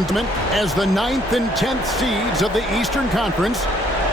play-in as the 9th and 10th seeds of the Eastern Conference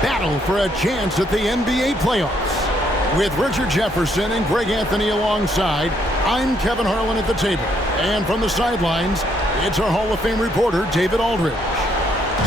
battle for a chance at the NBA playoffs. With Richard Jefferson and Greg Anthony alongside, I'm Kevin Harlan at the table. And from the sidelines, it's our Hall of Fame reporter, David Aldridge.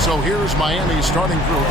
So here's Miami's starting group.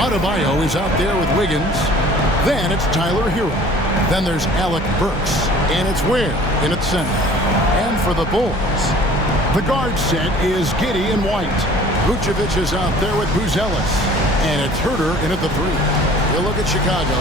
Adebayo is out there with Wiggins. Then it's Tyler Hero. Then there's Alec Burks. And it's Ware in at center. And for the Bulls, the guard set is Giddey and White. Vucevic is out there with Buzelis. And it's Herter in at the 3. You look at Chicago,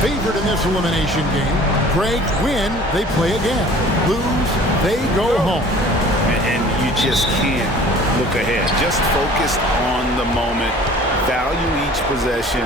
favored in this elimination game. Greg, win, they play again. Lose, they go home. And you just can't look ahead. Just focus on the moment. Value each possession.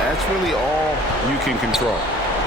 That's really all you can control.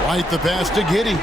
White the pass to Giddey.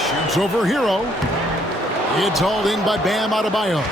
Shoots over Hero. It's hauled in by Bam Adebayo.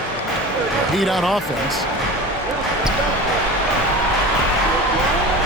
Heat out offense.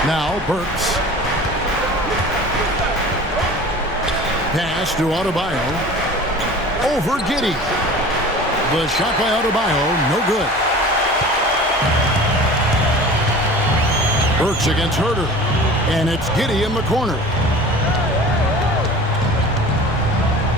Now Burks. Pass to Adebayo. Over Giddey. The shot by Adebayo, no good. Burks against Herter. And it's Giddey in the corner.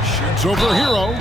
Shoots over Hero.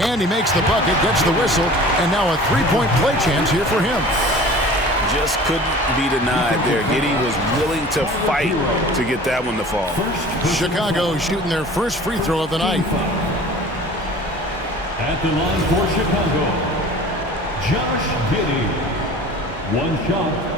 And he makes the bucket, gets the whistle, and now a three-point play chance here for him. Just couldn't be denied there. Giddey was willing to fight to get that one to fall. Chicago shooting their first free throw of the night. At the line for Chicago, Josh Giddey. One shot.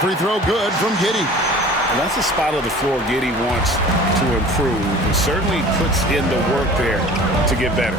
Free throw good from Giddey. And that's a spot of the floor Giddey wants to improve and certainly puts in the work there to get better.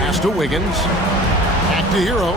Pass to Wiggins. Back to Hero.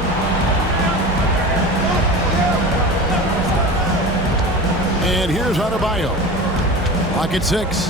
And here's Adebayo. Clock at 6.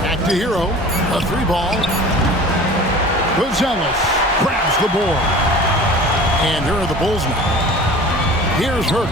Back to Hero. A 3-ball. Buzelis grabs the board. And here are the Bulls now. Here's Herter.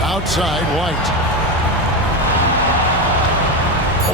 Outside, White.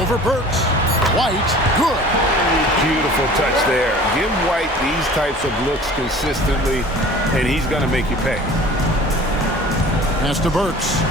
Over Burks. White, good. Beautiful touch there. Give White these types of looks consistently, and he's going to make you pay. Pass to Burks.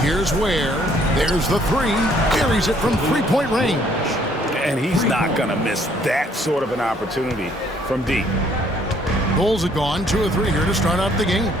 Here's Ware. There's the 3. Carries it from three-point range. And he's not going to miss that sort of an opportunity from deep. Bulls have gone 2 of 3 here to start out the game.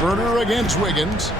Herter against Wiggins.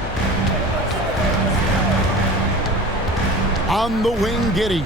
On the wing, Giddey.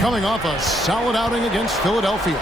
Coming off a solid outing against Philadelphia.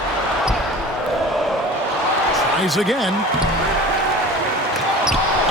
Tries again.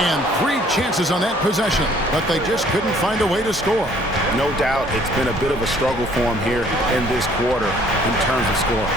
And 3 chances on that possession, but they just couldn't find a way to score. No doubt it's been a bit of a struggle for him here in this quarter in terms of scoring.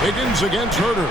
Wiggins against Herter.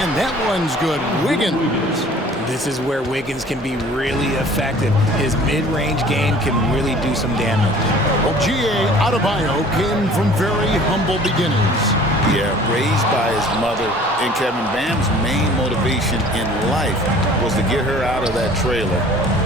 And that one's good. Wiggins. This is where Wiggins can be really effective. His mid-range game can really do some damage. Well, G.A. Adebayo came from very humble beginnings. Yeah, raised by his mother. And Kevin, Bam's main motivation in life was to get her out of that trailer.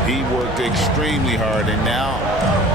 He worked extremely hard and now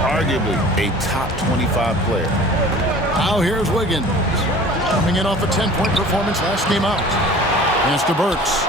arguably a top 25 player. Now here's Wiggins. Coming in off a 10-point performance last game out. Pass to Burks.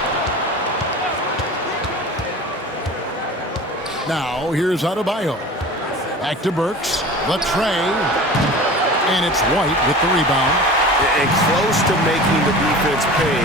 Now here's Adebayo. Back to Burks. The tray. And it's White with the rebound. And close to making the defense pay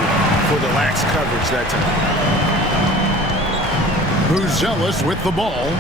for the lax coverage that time. Buzelis with the ball.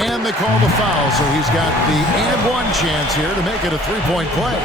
And they call the foul, so he's got the and one chance here to make it a three-point play.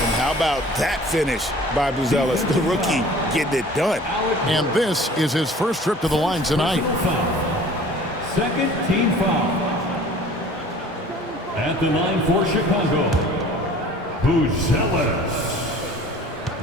And how about that finish by Buzelis, the rookie, getting it done. And this is his first trip to the line tonight. Second team foul. At the line for Chicago, Buzelis.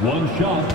One shot.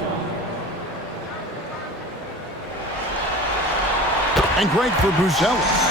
And great for Buzelis.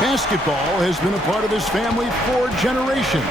Basketball has been a part of his family for generations.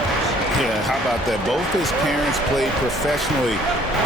Yeah, how about that? Both his parents played professionally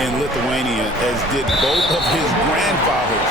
in Lithuania, as did both of his grandfathers.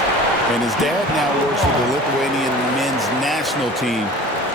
And his dad now works with the Lithuanian men's national team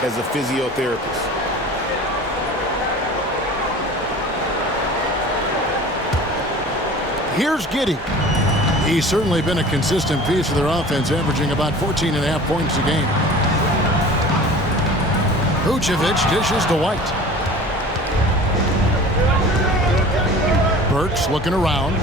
as a physiotherapist. Here's Giddey. He's certainly been a consistent piece of their offense, averaging about 14.5 points a game. Vucevic dishes to White. Burks looking around.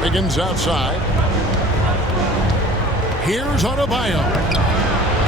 Wiggins outside. Here's Adebayo.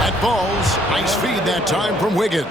That falls. Nice feed that time from Wiggins.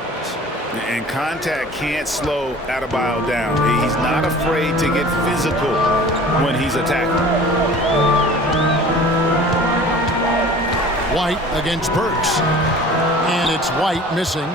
And contact can't slow Adebayo down. He's not afraid to get physical when he's attacking. White against Burks. And it's White missing.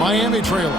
Miami trailing.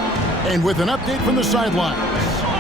And with an update from the sidelines,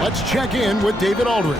let's check in with David Aldridge.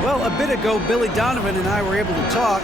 Well, a bit ago, Billy Donovan and I were able to talk.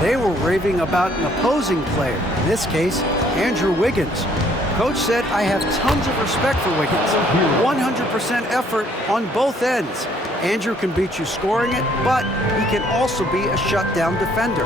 They were raving about an opposing player, in this case, Andrew Wiggins. Coach said, I have tons of respect for Wiggins. 100% effort on both ends. Andrew can beat you scoring it, but he can also be a shutdown defender.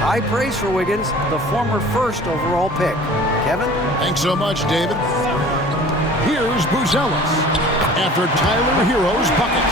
High praise for Wiggins, the former first overall pick. Kevin? Thanks so much, David. Here's Buzelis after Tyler Hero's bucket.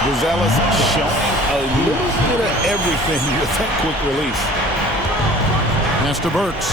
Buzelis showing a little bit of everything with that quick release. Pass to Burks.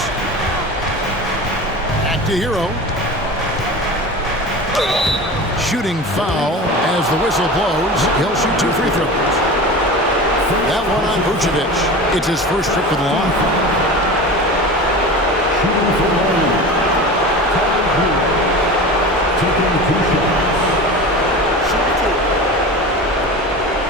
Back to Hero. Shooting foul as the whistle blows. He'll shoot 2 free throws. That one on Vucevic. It's his first trip to the line.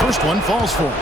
First one falls for him.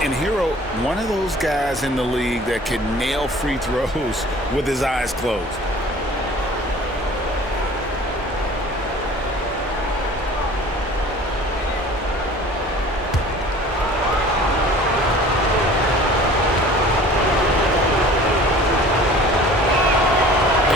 And Hero, one of those guys in the league that can nail free throws with his eyes closed.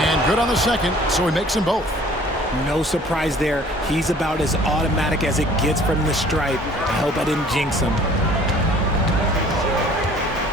And good on the second, so he makes them both. No surprise there. He's about as automatic as it gets from the stripe. I hope I didn't jinx him.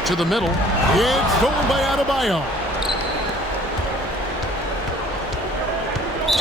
To the middle. It's stolen by Adebayo.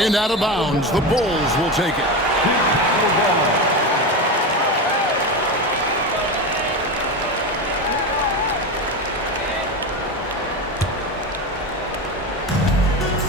And out of bounds. The Bulls will take it.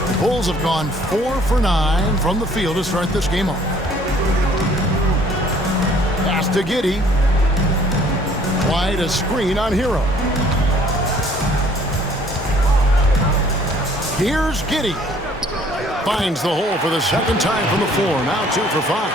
The Bulls have gone 4 for 9 from the field to start this game off. Pass to Giddey. Wide a screen on Hero. Here's Giddey. Finds the hole for the second time from the floor. Now 2 for 5.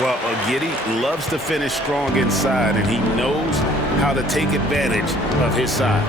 Well, Giddey loves to finish strong inside, and he knows how to take advantage of his size.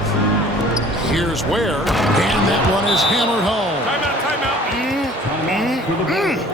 Here's Ware, and that one is hammered home.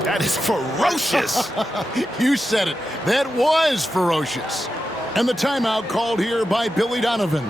That is ferocious. You said it. That was ferocious. And the timeout called here by Billy Donovan.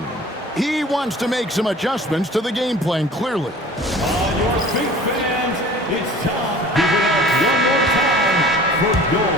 He wants to make some adjustments to the game plan, clearly. On your feet, fans, it's time. Give it up one more time for your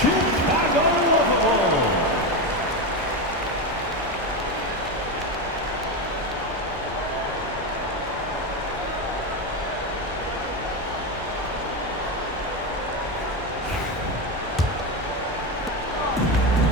Chicago Bulls.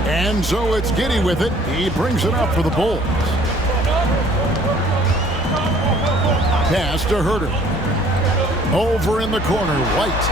And so it's Giddey with it. He brings it up for the Bulls. Pass to Herter. Over in the corner, White.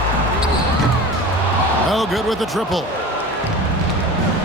Oh, good with the triple.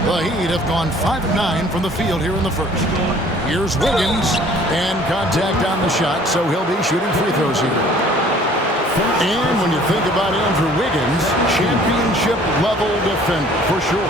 The Heat have gone 5 of 9 from the field here in the first. Here's Wiggins, and contact on the shot, so he'll be shooting free throws here. And when you think about Andrew Wiggins, championship-level defender for sure.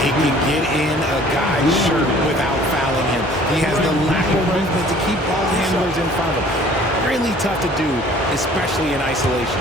He can get in a guy's shirt without fouling him. He has the lateral movement to keep ball handlers in front of him. Really tough to do, especially in isolation.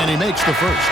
And he makes the first.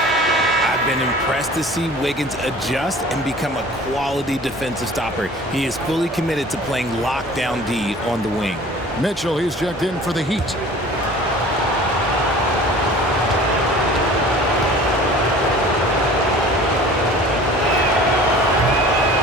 I've been impressed to see Wiggins adjust and become a quality defensive stopper. He is fully committed to playing lockdown D on the wing. Mitchell, he's checked in for the Heat.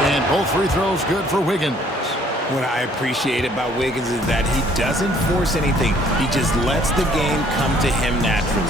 And both free throws good for Wiggins. What I appreciate about Wiggins is that he doesn't force anything. He just lets the game come to him naturally.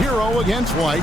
Hero against White.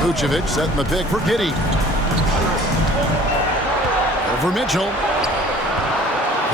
Vucevic setting the pick for Giddey. Over Mitchell.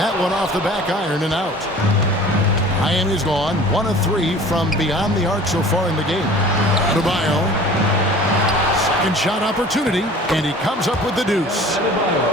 That one off the back iron and out. Miami's gone 1 of 3 from beyond the arc so far in the game. Adebayo. Second shot opportunity, and he comes up with the deuce.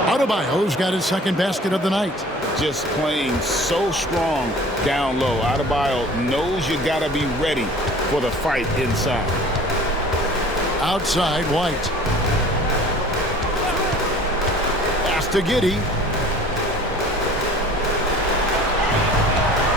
Adebayo's got his second basket of the night. Just playing so strong down low. Adebayo knows you got to be ready for the fight inside. Outside, White. Pass to Giddey.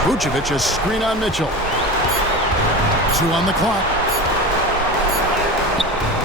Vucevic, a screen on Mitchell. 2 on the clock.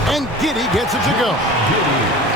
And Giddey gets it to go.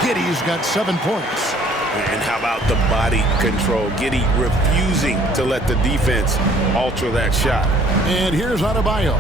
Giddey's got 7 points. And how about the body control? Giddey refusing to let the defense alter that shot. And here's Adebayo.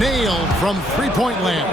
Nailed from three-point land.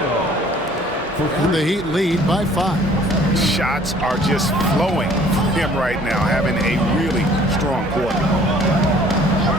And the Heat lead by 5. Shots are just flowing from him right now, having a really strong quarter.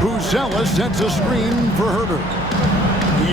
Buzella sets a screen for Herter.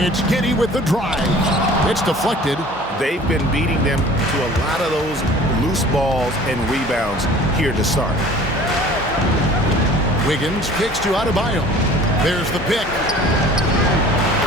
It's Giddey with the drive. It's deflected. They've been beating them to a lot of those loose balls and rebounds here to start. Wiggins kicks to Adebayo. There's the pick.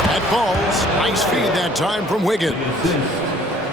That falls. Nice feed that time from Wiggins.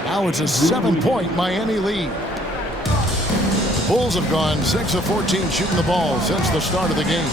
Now it's a 7-point Miami lead. The Bulls have gone 6 of 14 shooting the ball since the start of the game.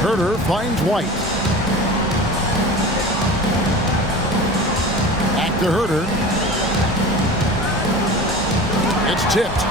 Herter finds White. Back to Herter. It's tipped.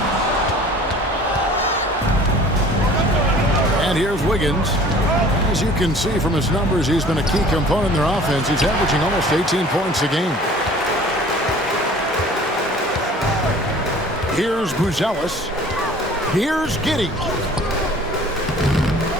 And here's Wiggins. As you can see from his numbers, he's been a key component in their offense. He's averaging almost 18 points a game. Here's Buzelis. Here's Giddey.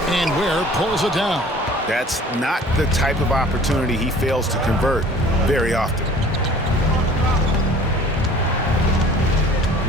And Ware pulls it down. That's not the type of opportunity he fails to convert very often.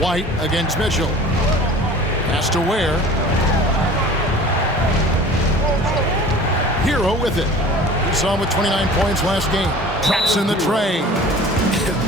White against Mitchell. Pass to Ware. Hero with it. We saw him with 29 points last game. Traps in the tray.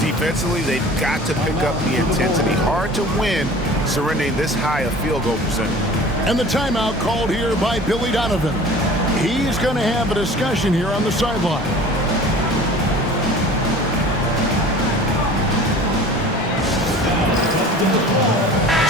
Defensively, they've got to pick up the intensity. Hard to win surrendering this high a field goal percentage. And the timeout called here by Billy Donovan. He's going to have a discussion here on the sideline.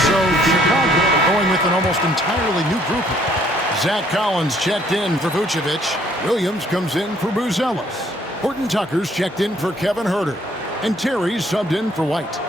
So Chicago going with an almost entirely new group. Zach Collins checked in for Vucevic. Williams comes in for Buzelis. Horton Tucker's checked in for Kevin Herter. And Terry's subbed in for White.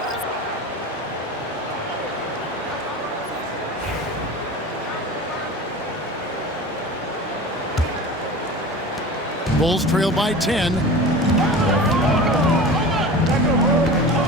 Bulls trail by 10.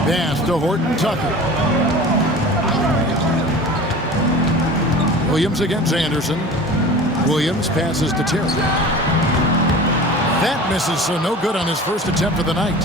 Pass to Horton Tucker. Williams against Anderson. Williams passes to Terry. That misses, so no good on his first attempt of the night.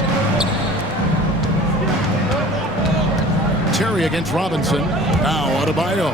Terry against Robinson. Now Adebayo.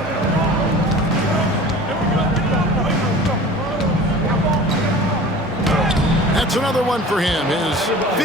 That's another one for him. His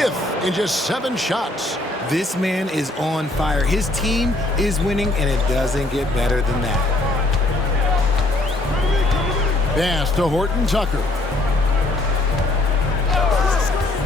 5th in just 7 shots. This man is on fire. His team is winning, and it doesn't get better than that. Pass to Horton Tucker.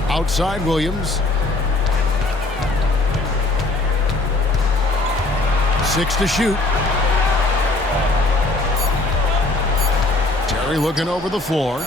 Outside Williams. 6 to shoot. Terry looking over the floor.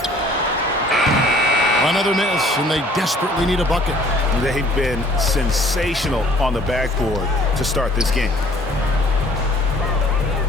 Another miss, and they desperately need a bucket. They've been sensational on the backboard to start this game.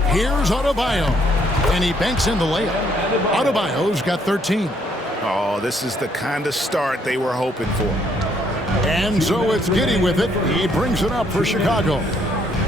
Here's Adebayo, and he banks in the layup. Adebayo's got 13. Oh, this is the kind of start they were hoping for. And so it's Giddey with it. He brings it up for Chicago.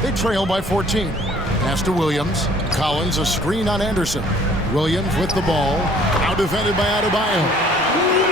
They trail by 14. Pass to Williams. Collins a screen on Anderson. Williams with the ball. Out defended by Adebayo.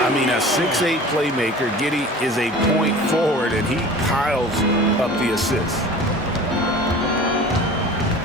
I mean, a 6'8 playmaker. Giddey is a point forward, and he piles up the assists.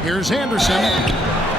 Here's Anderson.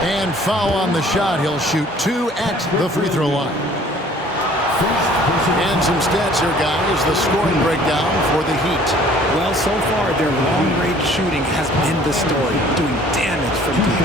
And foul on the shot. He'll shoot 2 at the free throw line. And some stats here, guys. The scoring breakdown for the Heat. Well, so far, their long-range shooting has been the story, doing damage from deep.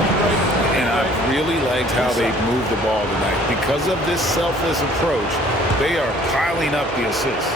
And I've really liked how they've moved the ball tonight. Because of this selfless approach, they are piling up the assists.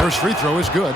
First free throw is good.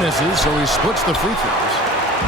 Misses, so he splits the free throws.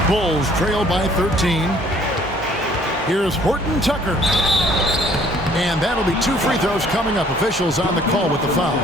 Bulls trail by 13. Here's Horton Tucker. And that'll be 2 free throws coming up. Officials on the call with the foul.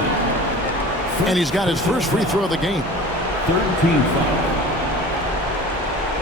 And he's got his first free throw of the game. 13 foul.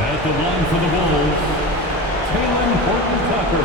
At the line for the Bulls, Taylor Horton Tucker.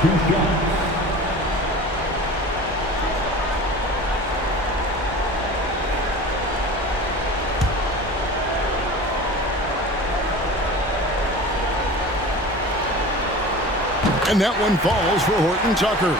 2 shots. And that one falls for Horton Tucker.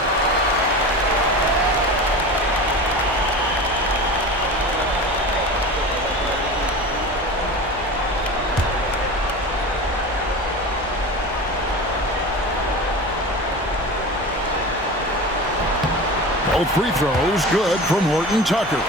Both free throws good from Horton Tucker.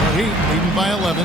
The Heat leading by 11.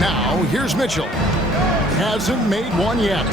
Now here's Mitchell. Hasn't made one yet.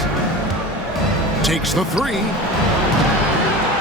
Takes the 3.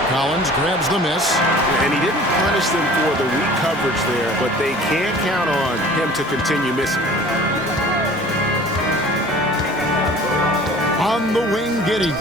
Collins grabs the miss. And he didn't punish them for the weak coverage there, but they can't count on him to continue missing. On the wing, Giddey.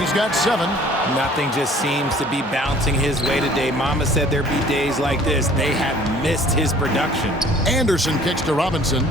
He's got 7. Nothing just seems to be bouncing his way today. Mama said there'd be days like this. They have missed his production. Anderson kicks to Robinson.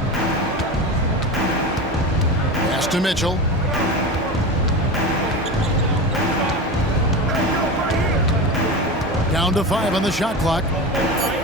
Pass to Mitchell. Down to 5 on the shot clock.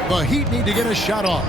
The Heat need to get a shot off.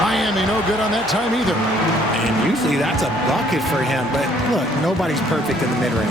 Miami no good on that time either. And usually that's a bucket for him, but look, nobody's perfect in the mid-range.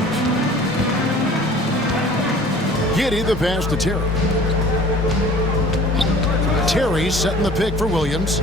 Giddey the pass to Terry. Terry's setting the pick for Williams.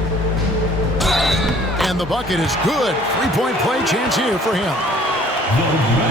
And the bucket is good. 3-point play chance here for him.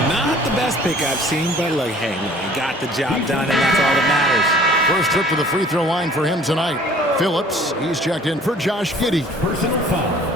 Not the best pick I've seen, but look, hey, he got the job done, and that's all that matters. First trip to the free throw line for him tonight. Phillips, he's checked in for Josh Giddey. Personal foul.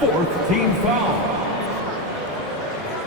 4th team foul.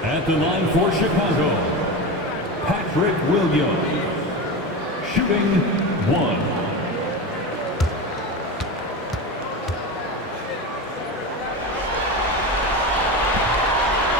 At the line for Chicago, Patrick Williams. Shooting 1.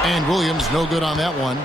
And Williams no good on that one.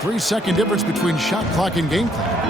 3-second difference between shot clock and game clock.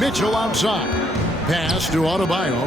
Mitchell outside. Pass to Adebayo.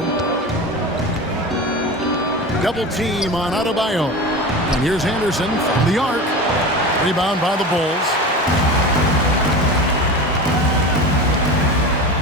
Double team on Adebayo. And here's Anderson from the arc. Rebound by the Bulls.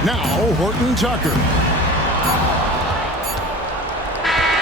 Now Horton Tucker.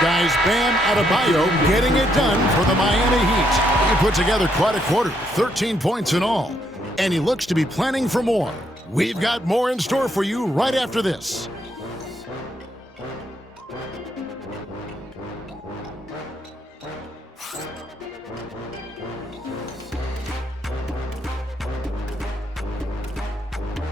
Guys, Bam Adebayo getting it done for the Miami Heat. He put together quite a quarter, 13 points in all. and he looks to be planning for more. We've got more in store for you right after this.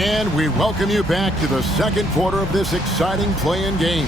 And we welcome you back to the second quarter of this exciting play-in game.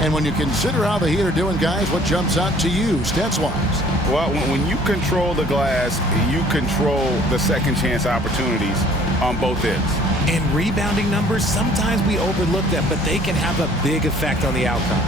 And when you consider how the Heat are doing, guys, what jumps out to you, stats-wise? Well, when you control the glass, you control the second chance opportunities on both ends. And rebounding numbers, sometimes we overlook them, but they can have a big effect on the outcome.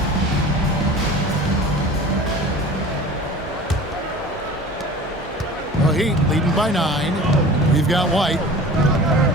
The Heat leading by 9. We've got White.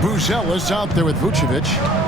Buzelis out there with Vucevic.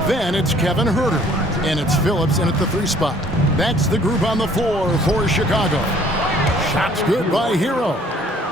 Then it's Kevin Huerter. And it's Phillips in at the 3 spot. That's the group on the floor for Chicago. Shots good by Hero.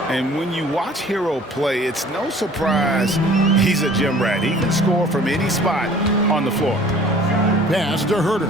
And when you watch Hero play, it's no surprise he's a gym rat. He can score from any spot on the floor. Pass to Huerter.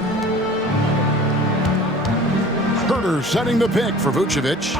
Huerter setting the pick for Vucevic.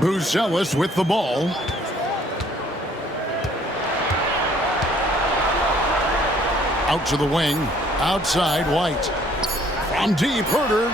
Buzelis with the ball. Out to the wing. Outside, White. From deep, Huerter.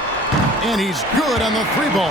And he's good on the 3-ball.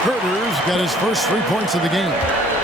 Huerter's got his first 3 points of the game.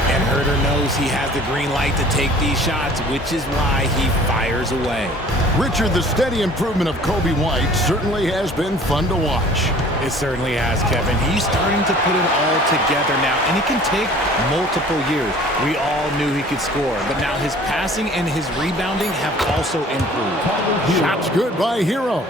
And Huerter knows he has the green light to take these shots, which is why he fires away. Richard, the steady improvement of Kobe White certainly has been fun to watch. It certainly has, Kevin. He's starting to put it all together now, and it can take multiple years. We all knew he could score, but now his passing and his rebounding have also improved. Shots good by Hero.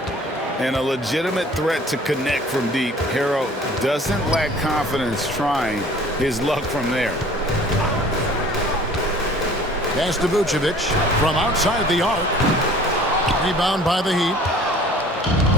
And a legitimate threat to connect from deep. Hero doesn't lack confidence trying his luck from there. Pass to Vucevic from outside the arc. Rebound by the Heat.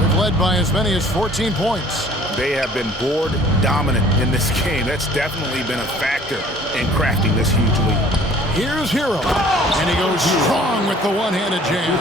They've led by as many as 14 points. They have been board dominant in this game. That's definitely been a factor in crafting this huge lead. Here's Hero. And he goes strong with the one-handed jam.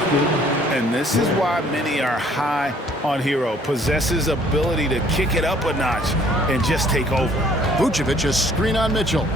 And this is why many are high on Hero. Possesses ability to kick it up a notch and just take over. Vucevic a screen on Mitchell.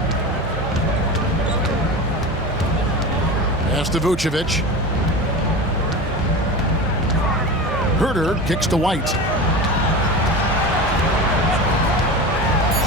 Pass to Vucevic. Huerter kicks to White.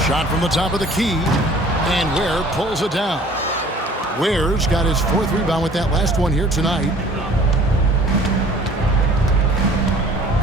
Shot from the top of the key. And Ware pulls it down. Ware's got his 4th rebound with that last one here tonight.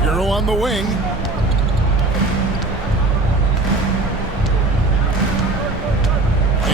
Hero on the wing.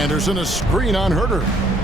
Anderson a screen on Huerter.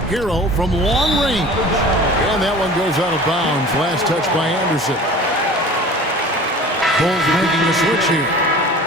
Hero from long range. And that one goes out of bounds. Last touch by Anderson. Bulls making the switch here.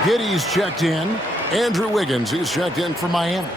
Giddey's checked in. Andrew Wiggins, he's checked in for Miami.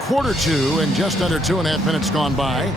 Quarter 2 and just under 2.5 minutes gone by.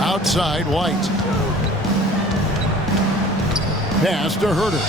Outside, White. Pass to Huerter.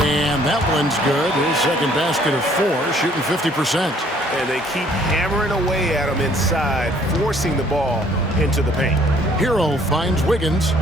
And that one's good. His second basket of 4, shooting 50%. And they keep hammering away at him inside, forcing the ball into the paint. Hero finds Wiggins.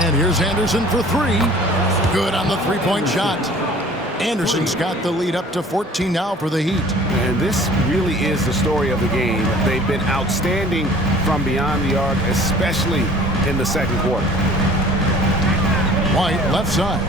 And here's Anderson for 3. Good on the 3-point shot. Anderson's got the lead up to 14 now for the Heat. And this really is the story of the game. They've been outstanding from beyond the arc, especially in the second quarter. White, left side.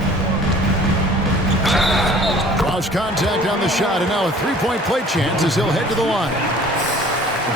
Draws contact on the shot, and now a 3-point play chance as he'll head to the line.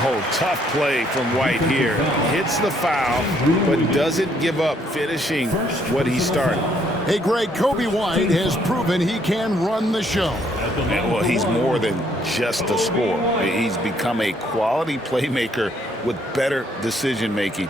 Oh, tough play from White here. Hits the foul, but doesn't give up finishing what he started. Hey, Greg, Kobe White has proven he can run the show. Well, he's more than just a scorer. He's become a quality playmaker with better decision-making.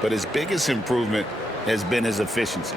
But his biggest improvement has been his efficiency.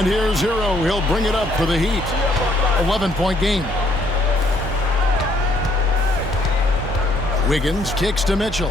And here's Hero. He'll bring it up for the Heat. 11-point game. Wiggins kicks to Mitchell.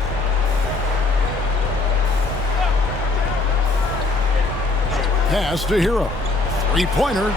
Pass to Hero. Three-pointer.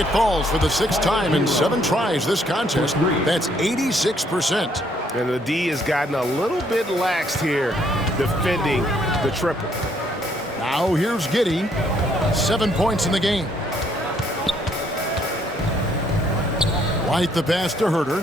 It falls for the 6th time in 7 tries this contest. That's 86%. And the D has gotten a little bit laxed here defending the triple. Now here's Giddey. 7 points in the game. White the pass to Herter.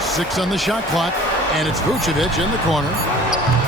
6 on the shot clock. And it's Vucevic in the corner.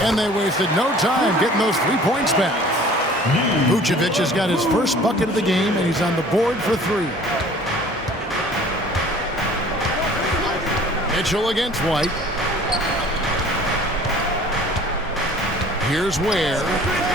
And they wasted no time getting those 3 points back. Vucevic has got his first bucket of the game, and he's on the board for 3. Mitchell against White. Here's Ware.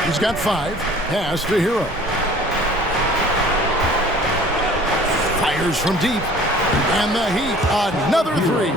He's got 5. Pass to Hero. Fires from deep. And the Heat, another 3.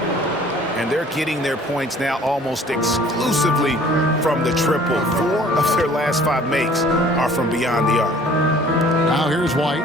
And they're getting their points now almost exclusively from the triple. 4 of their last 5 makes are from beyond the arc. Now here's White.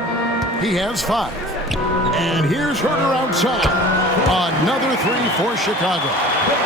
He has 5. And here's Herter outside. Another 3 for Chicago.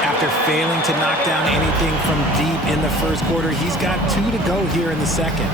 After failing to knock down anything from deep in the first quarter, he's got 2 to go here in the second.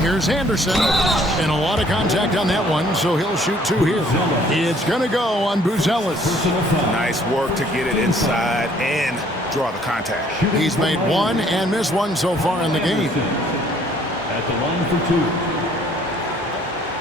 Here's Anderson. And a lot of contact on that one, so he'll shoot 2 here. It's going to go on Buzelis. Nice work to get it inside and draw the contact. He's made 1 and missed 1 so far in the game. At the line for 2.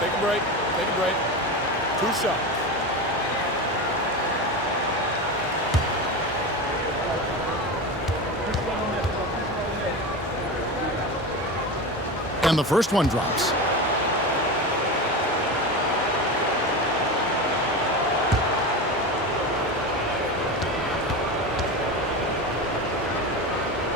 Take a break. Take a break. 2 shots. And the first one drops.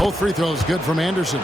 Both free throws good from Anderson.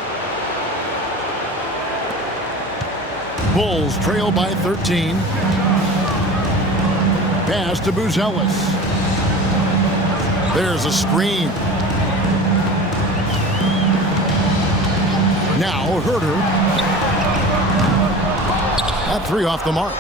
Bulls trail by 13. Pass to Buzelis. There's a screen. Now Herter. That 3 off the mark.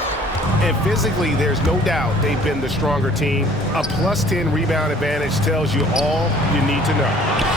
And physically, there's no doubt they've been the stronger team. A +10 rebound advantage tells you all you need to know.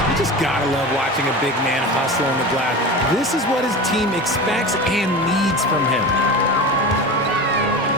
You just gotta love watching a big man hustle on the glass. This is what his team expects and needs from him.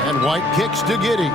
And White kicks to Giddey.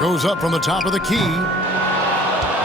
Goes up from the top of the key.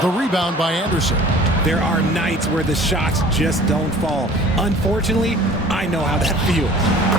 The rebound by Anderson. There are nights where the shots just don't fall. Unfortunately, I know how that feels.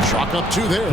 Chalk up 2 there.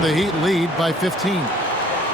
The Heat lead by 15.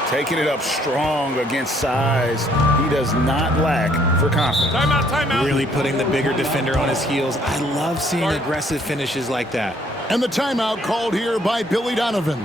Taking it up strong against size. He does not lack for confidence. Timeout, timeout. Really putting the bigger defender on his heels. I love seeing aggressive finishes like that. And the timeout called here by Billy Donovan.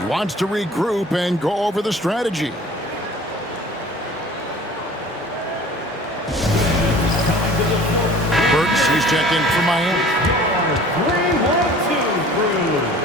He wants to regroup and go over the strategy. Burks, he's checked in for Miami. 3-1-2 through.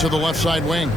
To the left side wing.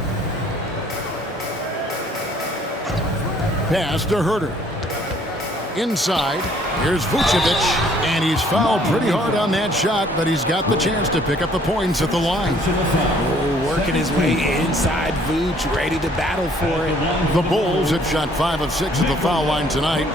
Pass to Herter. Inside. Here's Vucevic. And he's fouled pretty hard on that shot, but he's got the chance to pick up the points at the line. Oh, working his way inside. Vooch ready to battle for it. The Bulls have shot 5 of 6 at the foul line tonight.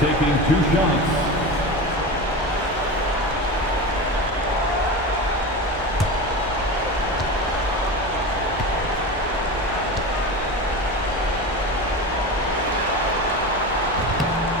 Taking 2 shots.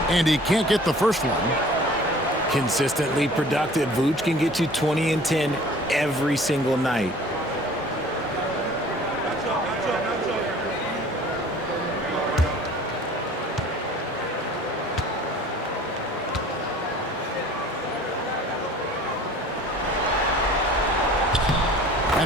And he can't get the first one. Consistently productive. Vooch can get you 20 and 10 every single night.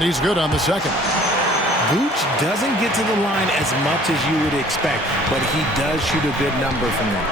And he's good on the second. Vooch doesn't get to the line as much as you would expect, but he does shoot a good number from there.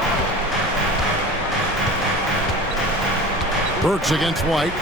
Burks against White.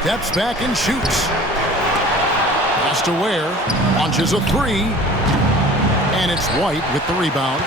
Steps back and shoots. Pass to Ware. Launches a three. And it's White with the rebound.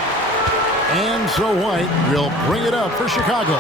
And so White will bring it up for Chicago.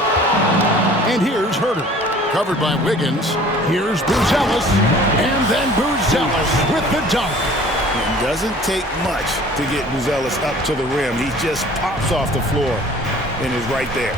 And here's Herter. Covered by Wiggins. Here's Buzelis. And then Buzelis with the dunk. It doesn't take much to get Buzelis up to the rim. He just pops off the floor and is right there.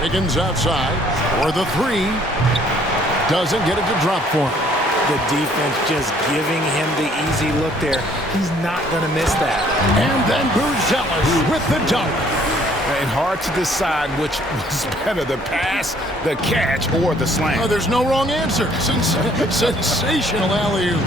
Wiggins outside for the three. Doesn't get it to drop for him. The defense just giving him the easy look there. He's not going to miss that. And then Buzelis with the dunk. And hard to decide which was better, the pass, the catch, or the slam. Oh, there's no wrong answer. Sensational alley-oop.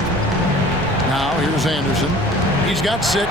Now here's Anderson. He's got 6.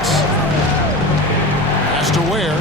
Pass to Ware.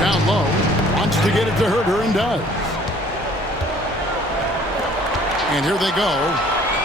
Down low. Wants to get it to Herter and does. And here they go.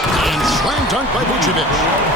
And slam dunk by Vucevic.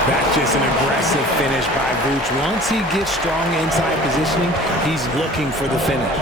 That's just an aggressive finish by Vooch. Once he gets strong inside positioning, he's looking for the finish.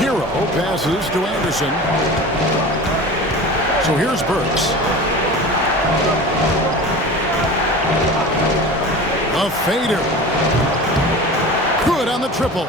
Hero passes to Anderson. So here's Burks. A fader. Good on the triple.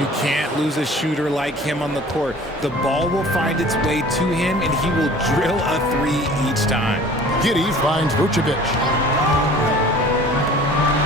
You can't lose a shooter like him on the court. The ball will find its way to him, and he will drill a three each time. Giddey finds Vucevic.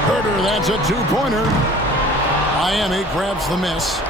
Herter, that's a two-pointer. Miami grabs the miss.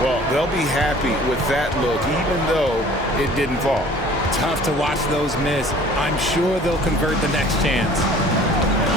Well, they'll be happy with that look, even though it didn't fall. Tough to watch those miss. I'm sure they'll convert the next chance.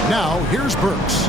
Now, here's Burks.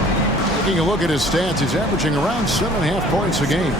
Taking a look at his stats, he's averaging around 7.5 points a game.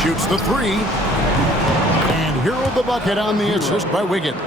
Shoots the three. And Hero the bucket on the assist by Wiggins.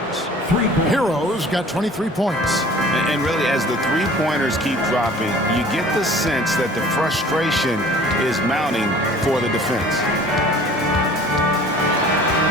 Hero's got 23 points. And really, as the three-pointers keep dropping, you get the sense that the frustration is mounting for the defense.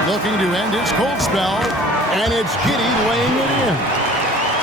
Looking to end his cold spell, and it's Giddey laying it in.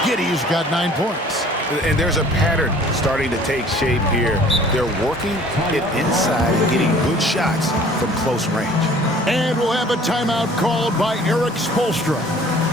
Giddey's got 9 points. And there's a pattern starting to take shape here. They're working it inside and getting good shots from close range. And we'll have a timeout called by Eric Spoelstra.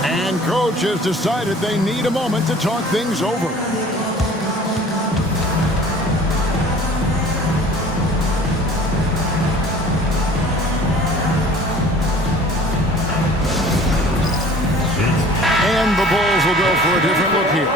And coach has decided they need a moment to talk things over. And the Bulls will go for a different look here.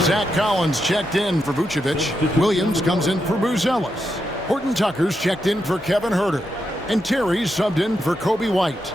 Zach Collins checked in for Vucevic. Williams comes in for Buzelis. Horton Tucker's checked in for Kevin Herter. And Terry's subbed in for Kobe White.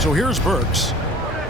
So here's Burks.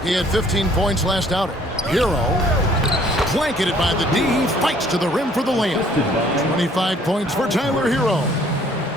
He had 15 points last outing. Hero, blanketed by the D, he fights to the rim for the layup. 25 points for Tyler Hero.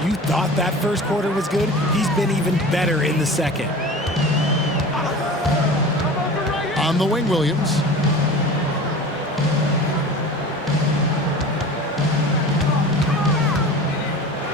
You thought that first quarter was good? He's been even better in the second. On the wing, Williams.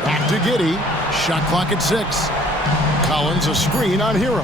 Back to Giddey. Shot clock at 6. Collins a screen on Hero.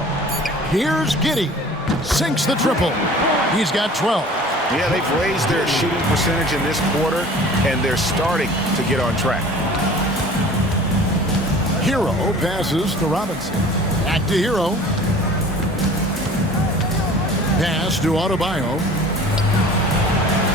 Here's Giddey. Sinks the triple. He's got 12. Yeah, they've raised their shooting percentage in this quarter, and they're starting to get on track. Hero passes to Robinson. Back to Hero. Pass to Adebayo.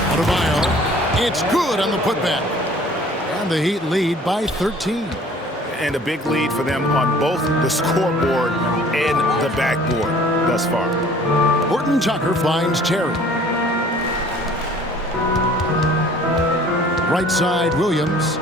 Adebayo. It's good on the putback. And the Heat lead by 13. And a big lead for them on both the scoreboard and the backboard thus far. Horton Tucker finds Terry. Right side, Williams.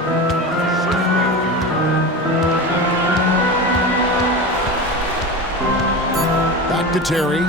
Back to Terry.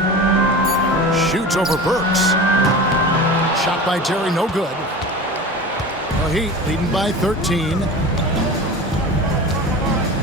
Shoots over Burks. Shot by Terry, no good. The Heat leading by 13.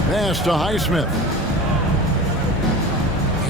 Pass to Highsmith.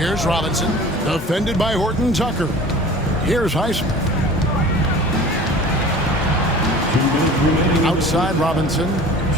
Here's Robinson, defended by Horton Tucker. Here's Highsmith. Outside Robinson.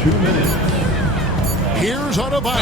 2 minutes. Here's Adebayo.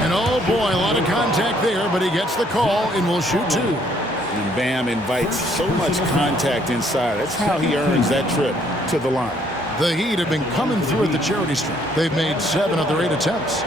And oh boy, a lot of contact there, but he gets the call and will shoot 2. And Bam invites so much contact inside. That's how he earns that trip to the line. The Heat have been coming through at the charity stripe. They've made 7 of their 8 attempts.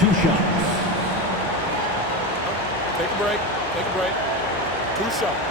2 shots. Take a break. Take a break. 2 shots.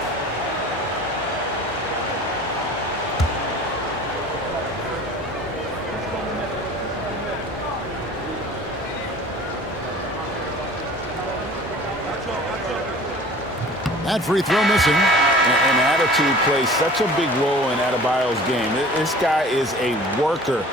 That free throw missing. And attitude plays such a big role in Adebayo's game. This guy is a worker.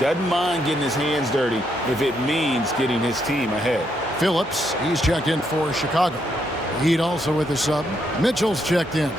Doesn't mind getting his hands dirty if it means getting his team ahead. Phillips, he's checked in for Chicago. Heat also with a sub. Mitchell's checked in.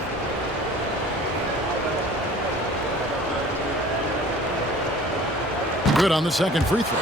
Good on the second free throw.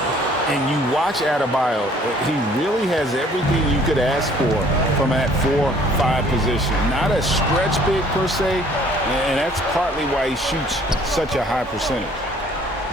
And you watch Adebayo, he really has everything you could ask for from that 4-5 position. Not a stretch big per se, and that's partly why he shoots such a high percentage.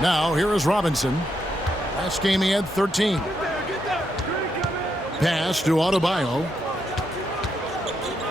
Now, here is Robinson. Last game he had 13. Pass to Adebayo.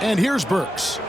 And here's Burks.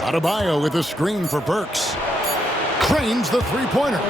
Adebayo with a screen for Burks. Cranes the three-pointer.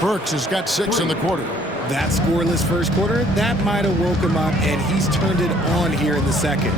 Burks has got 6 in the quarter. That scoreless first quarter, that might have woke him up, and he's turned it on here in the second.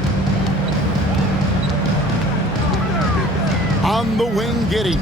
On the wing, Giddey.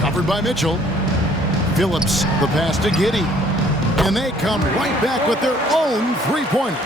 Covered by Mitchell. Phillips, the pass to Giddey. And they come right back with their own three-pointer.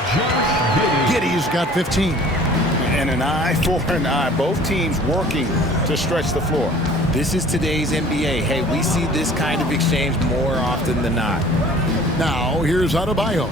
Giddey's got 15. And an eye for an eye. Both teams working to stretch the floor. This is today's NBA. Hey, we see this kind of exchange more often than not. Now, here's Adebayo.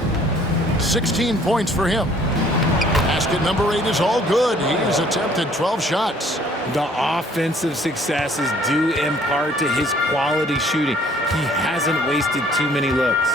16 points for him. Basket number 8 is all good. He's attempted 12 shots. The offensive success is due in part to his quality shooting. He hasn't wasted too many looks.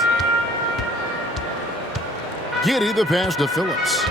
Giddey the pass to Phillips.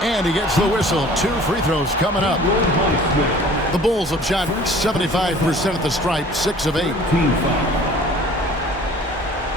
And he gets the whistle. 2 free throws coming up. The Bulls have shot 75% at the stripe, 6 of 8.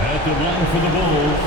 At the line for the Bulls,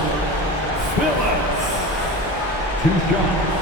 Phillips. 2 shots.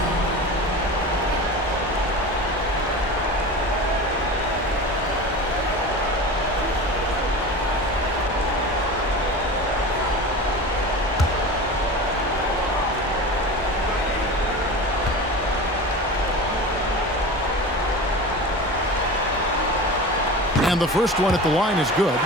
And the first one at the line is good.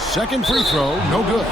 Second free throw, no good.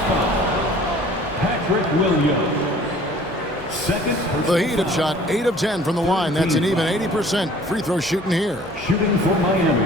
The Heat have shot 8 of 10 from the line. That's an even 80% free throw shooting here. Shooting for Miami,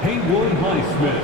Haywood Highsmith.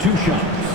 2 shots.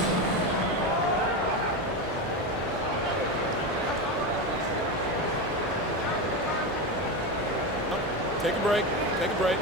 Take a break. Take a break.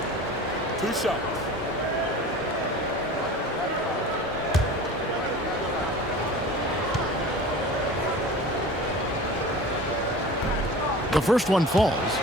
2 shots. The first one falls.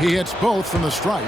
He hits both from the stripe.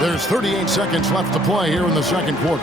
There's 38 seconds left to play here in the second quarter.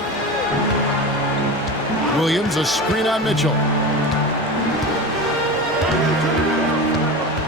Williams, a screen on Mitchell.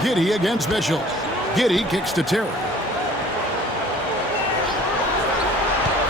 Giddey against Mitchell. Giddey kicks to Terry.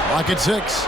Clock at 6.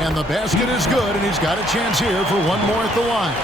And the basket is good, and he's got a chance here for one more at the line.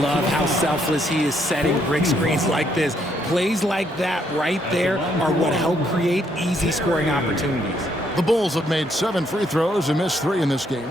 Love how selfless he is setting brick screens like this. Plays like that right there are what help create easy scoring opportunities. The Bulls have made 7 free throws and missed 3 in this game.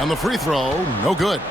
And the free throw, no good.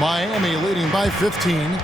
Miami leading by 15.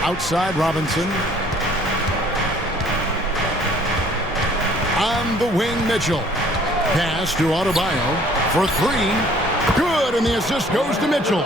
Outside Robinson. On the wing, Mitchell. Pass to Adebayo for 3. Good, and the assist goes to Mitchell.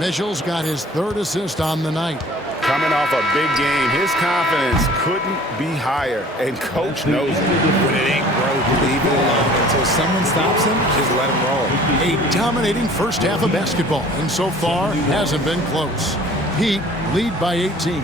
Mitchell's got his 3rd assist on the night. Coming off a big game, his confidence couldn't be higher, and Coach knows it. When it ain't broke, leave it alone. Until someone stops him, just let him roll. A dominating first half of basketball, and so far hasn't been close. Heat lead by 18.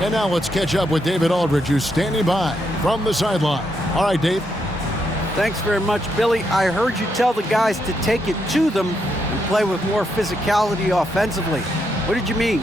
And now let's catch up with David Aldridge, who's standing by from the sideline. All right, Dave. Thanks very much, Billy. I heard you tell the guys to take it to them and play with more physicality offensively. What did you mean?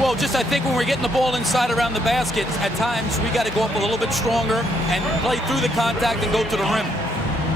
Well, just I think when we're getting the ball inside around the basket, at times we got to go up a little bit stronger and play through the contact and go to the rim.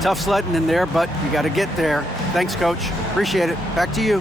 Tough sledding in there, but you got to get there. Thanks, Coach. Appreciate it. Back to you.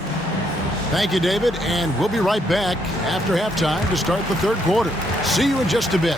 Thank you, David, and we'll be right back after halftime to start the 3rd quarter. See you in just a bit.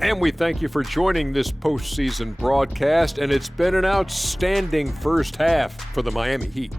And we thank you for joining this postseason broadcast, and it's been an outstanding first half for the Miami Heat.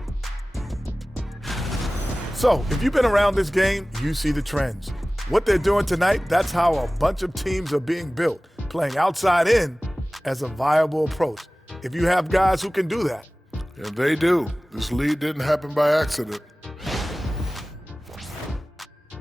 So, if you've been around this game, you see the trends. What they're doing tonight, that's how a bunch of teams are being built, playing outside in as a viable approach. If you have guys who can do that. Yeah, they do. This lead didn't happen by accident.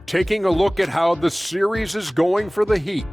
Taking a look at how the series is going for the Heat.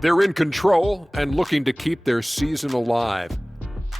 They're in control and looking to keep their season alive.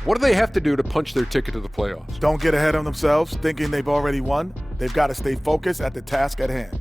What do they have to do to punch their ticket to the playoffs? Don't get ahead of themselves thinking they've already won. They've got to stay focused at the task at hand.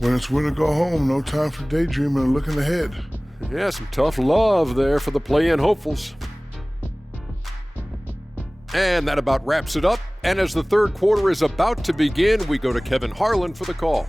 When it's win or go home, no time for daydreaming and looking ahead. Yeah, some tough love there for the play-in hopefuls. And that about wraps it up. And as the 3rd quarter is about to begin, we go to Kevin Harlan for the call.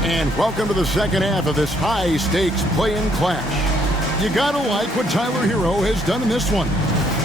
And welcome to the second half of this high-stakes play-in clash. You gotta like what Tyler Hero has done in this one.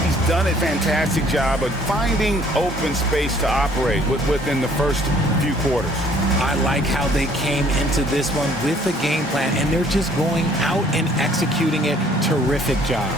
He's done a fantastic job of finding open space to operate within the first few quarters. I like how they came into this one with a game plan, and they're just going out and executing it. Terrific job.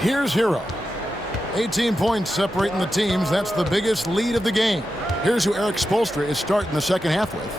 Here's Hero. 18 points separating the teams. That's the biggest lead of the game. Here's who Eric Spoelstra is starting the second half with.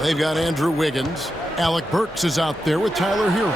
They've got Andrew Wiggins. Alec Burks is out there with Tyler Hero.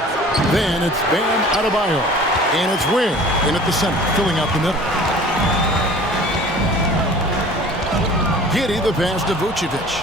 Then it's Bam Adebayo. And it's Wing in at the center, filling out the middle. Giddey the pass to Vucevic.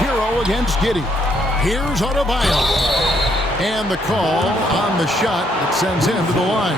Hero against Giddey. Here's Adebayo. And the call on the shot that sends him to the line.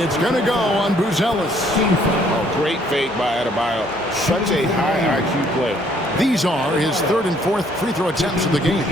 It's going to go on Buzelis. Oh, great fake by Adebayo. Such a high IQ player. These are his 3rd and 4th free throw attempts of the game.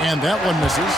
And that one misses.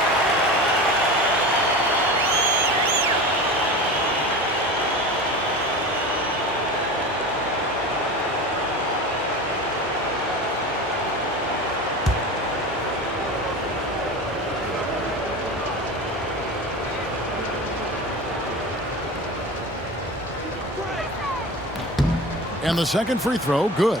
And the second free throw, good.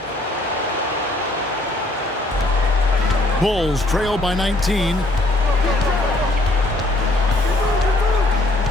Bulls trail by 19.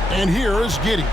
And here is Giddey.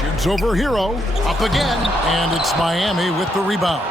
Shoots over Hero. Up again. And it's Miami with the rebound.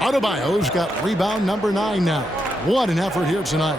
Adebayo's got rebound number 9 now. What an effort here tonight.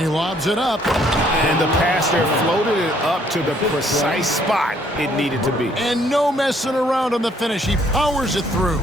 He lobs it up. And the pass there floated it up to the precise spot it needed to be. And no messing around on the finish. He powers it through.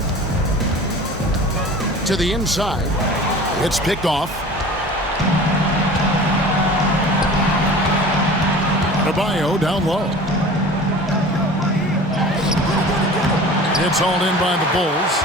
To the inside. It's picked off. Adebayo down low. It's hauled in by the Bulls.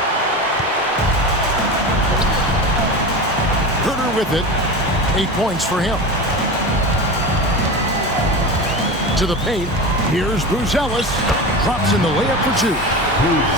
Herter with it. 8 points for him. To the paint. Here's Buzelis. Drops in the layup for 2.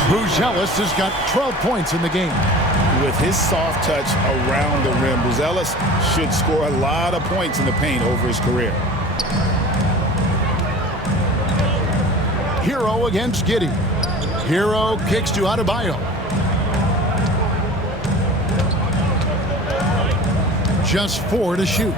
Buzelis has got 12 points in the game. With his soft touch around the rim, Buzelis should score a lot of points in the paint over his career. Hero against Giddey. Hero kicks to Adebayo. Just 4 to shoot.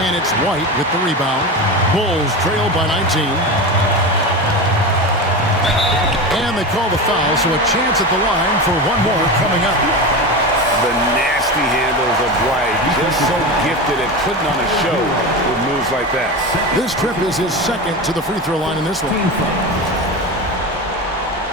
And it's White with the rebound. Bulls trail by 19. And they call the foul, so a chance at the line for one more coming up. The nasty handles of White. Just so gifted at putting on a show with moves like that. This trip is his second to the free throw line in this one.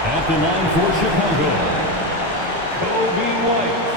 At the line for Chicago, Kobe White.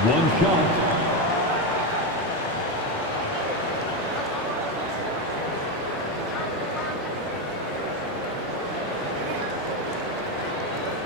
1 shot.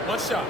One shot.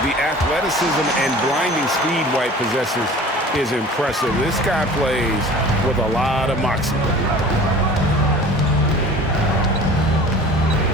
The athleticism and blinding speed White possesses is impressive. This guy plays with a lot of moxie.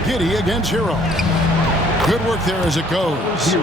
Giddey against Hero. Good work there as it goes.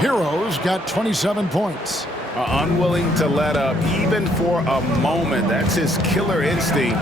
Hero's got 27 points. Unwilling to let up even for a moment. That's his killer instinct,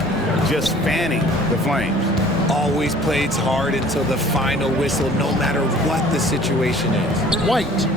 just fanning the flames. Always plays hard until the final whistle, no matter what the situation is. White.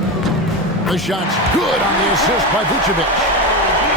The shot's good on the assist by Vucevic.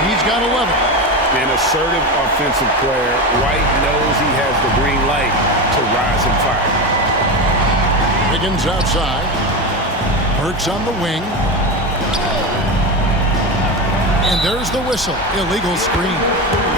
He's got 11. An assertive offensive player. White knows he has the green light to rise and fire. Higgins outside. Burks on the wing. And there's the whistle. Illegal screen.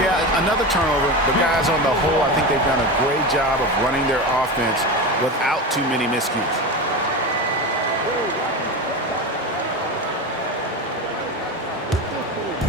Yeah, another turnover. The guys on the whole, I think they've done a great job of running their offense without too many miscues.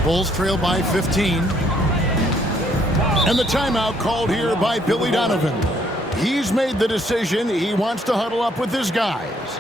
Bulls trail by 15. And the timeout called here by Billy Donovan. He's made the decision. He wants to huddle up with his guys.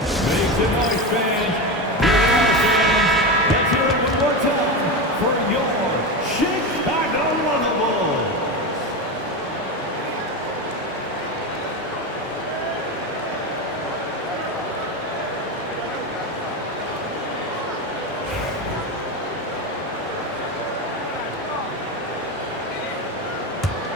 Make some noise, fans. Let's hear it one more time for your Chicago Bulls.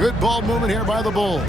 Good ball movement here by the Bulls.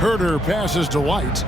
Herter passes to White.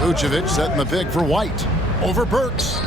Vucevic setting the pick for White. Over Burks.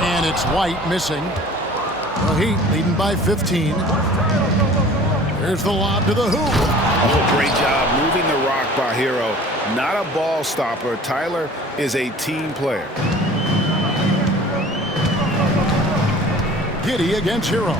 And it's White missing. The Heat leading by 15. There's the lob to the hoop. Oh, great job moving the rock by Hero. Not a ball stopper. Tyler is a team player. Giddey against Hero.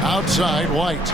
Outside, White.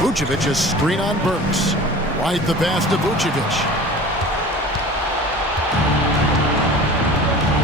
Vucevic a screen on Burks. White the pass to Vucevic.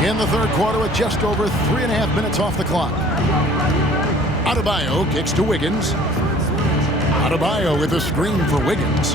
In the third quarter with just over 3.5 minutes off the clock. Adebayo kicks to Wiggins. Adebayo with a screen for Wiggins.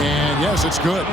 And yes, it's good.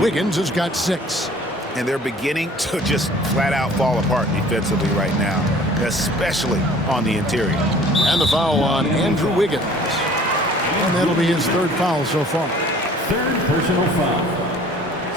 Wiggins has got 6. And they're beginning to just flat out fall apart defensively right now, especially on the interior. And the foul on Andrew Wiggins. And that'll be his 3rd foul so far. 3rd personal foul.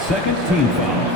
2nd team foul.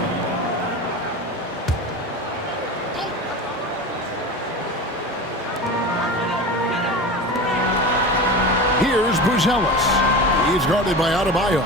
Here's Buzelis. He's guarded by Adebayo.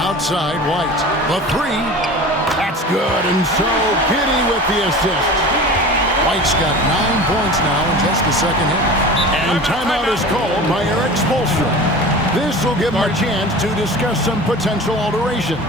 Outside, White. The 3. That's good, and so Kitty with the assist. White's got 9 points now in just the second half. And timeout is called by Eric Spoelstra. This will give him a chance to discuss some potential alterations.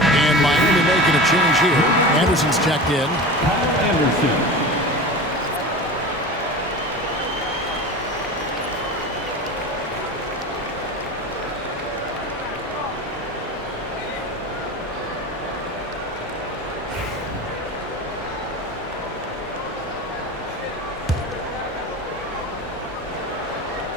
And Miami making a change here. Anderson's checked in. Anderson.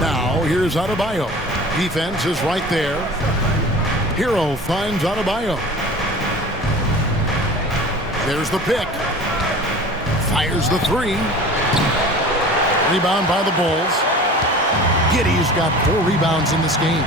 Now, here's Adebayo. Defense is right there. Hero finds Adebayo. There's the pick. Fires the 3. Rebound by the Bulls. Giddey's got 4 rebounds in this game.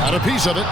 Got a piece of it.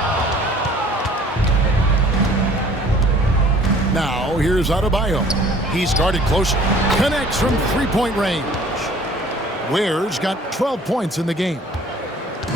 Now, here's Adebayo. He's guarded close. Connects from 3-point range. Ware's got 12 points in the game.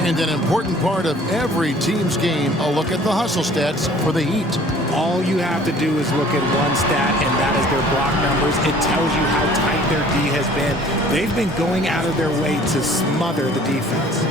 And an important part of every team's game, a look at the hustle stats for the Heat. All you have to do is look at one stat, and that is their block numbers. It tells you how tight their D has been. They've been going out of their way to smother the defense.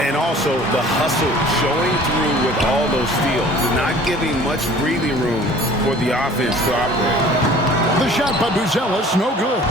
And also the hustle showing through with all those steals, not giving much breathing room for the offense to operate. The shot by Buzelis, no good.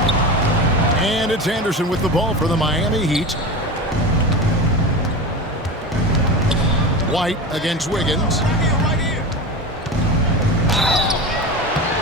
And it's Anderson with the ball for the Miami Heat. White against Wiggins.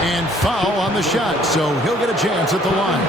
And foul on the shot, so he'll get a chance at the line.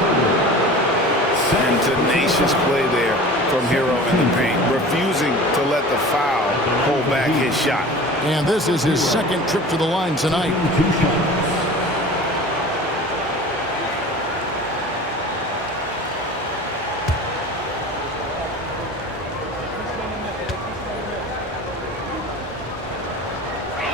And tenacious play there from Hero in the paint, refusing to let the foul hold back his shot. And this is his 2nd trip to the line tonight.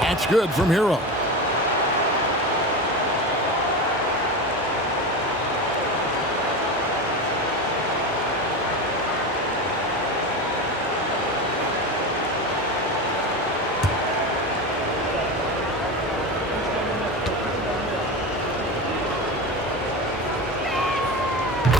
That's good from Hero.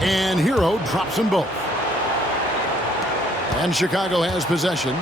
And Hero drops them both. And Chicago has possession.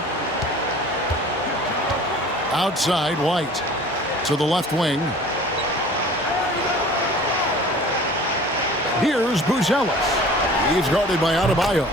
Outside, White to the left wing. Here's Buzelis. He's guarded by Adebayo.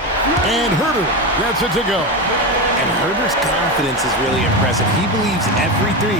And Herter gets it to go. And Herter's confidence is really impressive. He believes every 3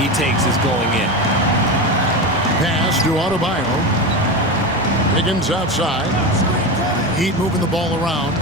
he takes is going in. Pass to Adebayo. Wiggins outside. Heat moving the ball around.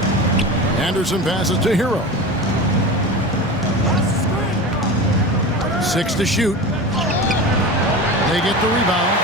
Anderson passes to Hero. 6 to shoot. They get the rebound.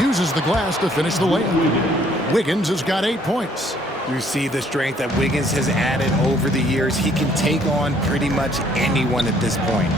Uses the glass to finish the layup. Wiggins has got 8 points. You see the strength that Wiggins has added over the years. He can take on pretty much anyone at this point.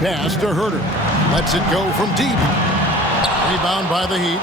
Pass to Herter. Lets it go from deep. Rebound by the Heat.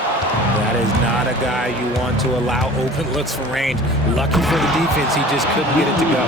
That is not a guy you want to allow open looks from range. Lucky for the defense, he just couldn't get it to go.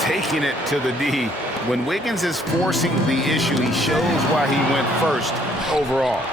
Taking it to the D. When Wiggins is forcing the issue, he shows why he went first overall.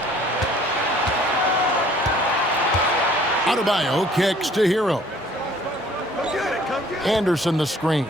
Adebayo kicks to Hero. Anderson the screen.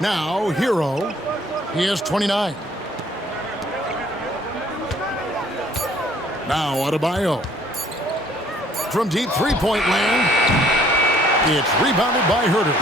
Now Hero. He has 29. Now Adebayo. From deep three-point land. It's rebounded by Herter.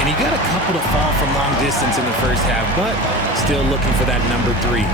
And he got a couple to fall from long distance in the first half, but still looking for that number 3.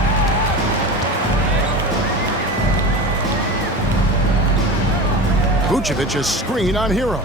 Vucevic's screen on Hero.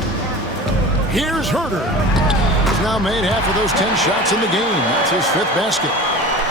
Here's Herter. He's now made half of those 10 shots in the game. That's his 5th basket.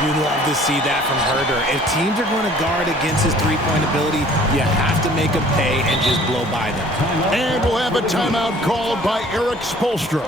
You'd love to see that from Herter. If teams are going to guard against his three-point ability, you have to make them pay and just blow by them. And we'll have a timeout called by Eric Spoelstra.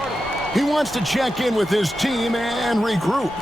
He wants to check in with his team and regroup.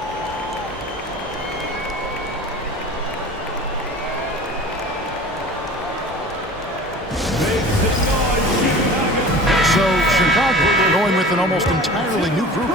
So Chicago going with an almost entirely new group.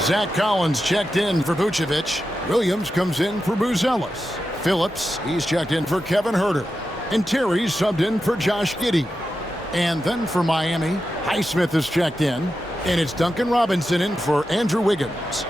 Zach Collins checked in for Vucevic. Williams comes in for Buzelis. Phillips, he's checked in for Kevin Herter. And Terry subbed in for Josh Giddey. And then for Miami, Highsmith is checked in. And it's Duncan Robinson in for Andrew Wiggins.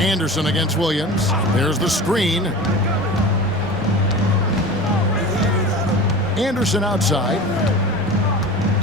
Anderson against Williams. There's the screen. Anderson outside.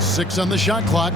6 on the shot clock.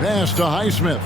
Pass to Highsmith.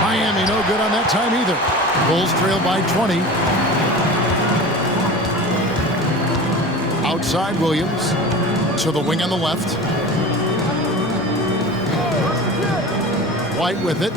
Miami no good on that time either. Bulls trail by 20. Outside Williams. To the wing on the left. White with it.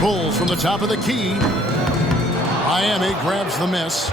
Bulls from the top of the key. Miami grabs the miss.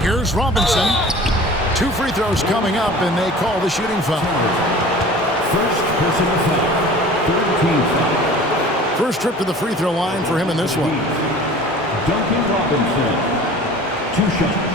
Here's Robinson. 2 free throws coming up, and they call the shooting foul. First personal foul. 13 foul. First trip to the free throw line for him in this one. Duncan Robinson. 2 shots.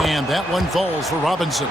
And that one falls for Robinson.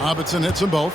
Robinson hits them both.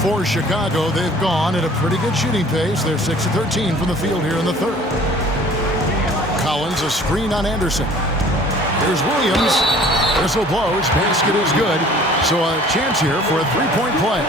For Chicago, they've gone at a pretty good shooting pace. They're 6 of 13 from the field here in the third. Collins, a screen on Anderson. Here's Williams. Whistle blows. Basket is good. So a chance here for a 3-point play.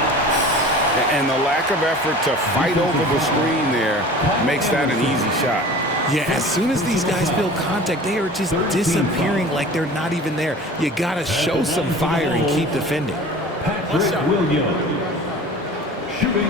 And the lack of effort to fight over the screen there makes that an easy shot. Yeah, as soon as these guys feel contact, they are just disappearing like they're not even there. You got to show some fire and keep defending. Patrick Williams. Shooting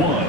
1.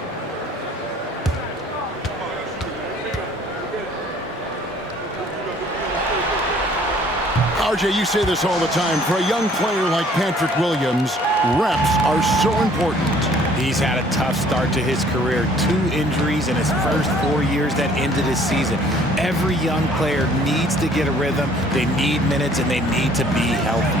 RJ, you say this all the time. For a young player like Patrick Williams, reps are so important. He's had a tough start to his career. 2 injuries in his first 4 years that ended his season. Every young player needs to get a rhythm. They need minutes, and they need to be healthy.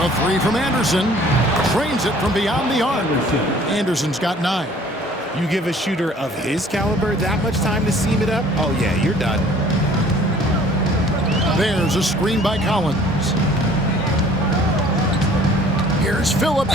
A 3 from Anderson. Trains it from beyond the arc. Anderson's got 9. You give a shooter of his caliber that much time to seam it up? Oh, yeah, you're done. There's a screen by Collins. Here's Phillips.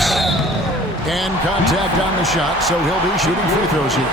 And contact on the shot, so he'll be shooting free throws here.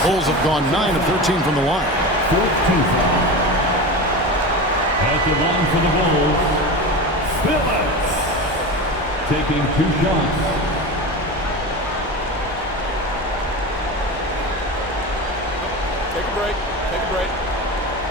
Bulls have gone 9 of 13 from the line. 14 foul. At the line for the Bulls, Phillips. taking 2 shots. Take a break. Take a break.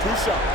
2 shots.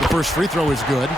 The first free throw is good.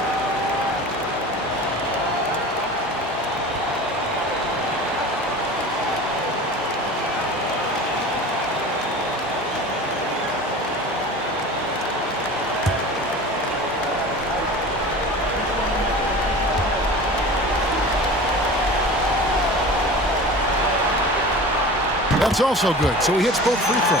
That's also good, so he hits both free throws.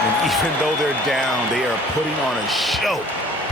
And even though they're down, they are putting on a show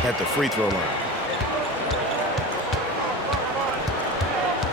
at the free throw line.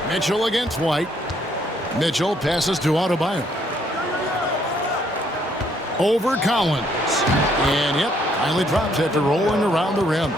Mitchell against White. Mitchell passes to Adebayo. Over Collins. And yep, finally drops after rolling around the rim.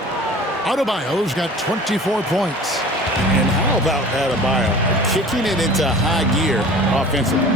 Adebayo's got 24 points. And how about Adebayo kicking it into high gear offensively?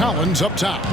Collins up top.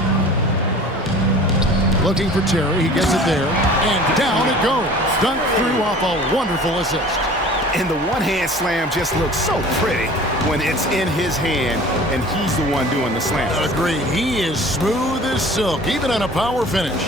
Looking for Terry. He gets it there. And down it goes. Dunked through off a wonderful assist. And the one-hand slam just looks so pretty when it's in his hand and he's the one doing the slam. Agreed. He is smooth as silk, even on a power finish.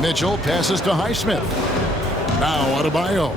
Mitchell passes to Highsmith. Now Adebayo.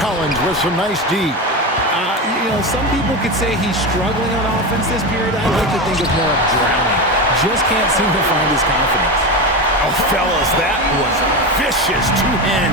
Collins with some nice D. You know, some people could say he's struggling on offense this period. I like to think of more of drowning. Just can't seem to find his confidence. Oh, fellas, that was vicious two-hand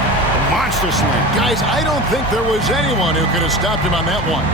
monster slam. Guys, I don't think there was anyone who could have stopped him on that one.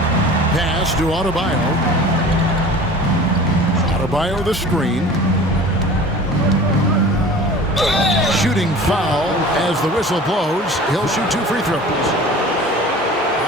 Pass to Adebayo. Adebayo the screen. Shooting foul as the whistle blows. He'll shoot 2 free throws.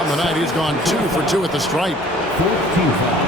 On the night, he's gone 2 for 2 at the stripe. 14 foul.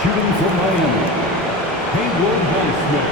Shooting for Miami. Haywood Highsmith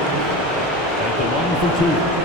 at the line for 2.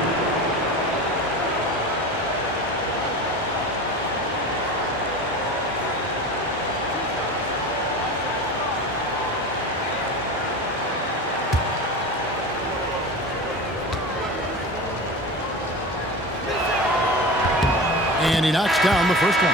And he knocks down the first one.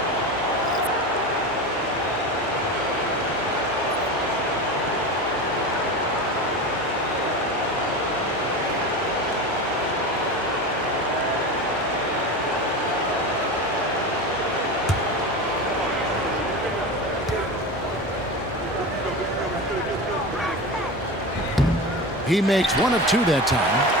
He makes 1 of 2 that time.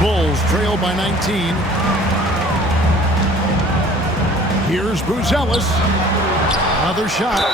Bulls trail by 19. Here's Buzelis. Another shot.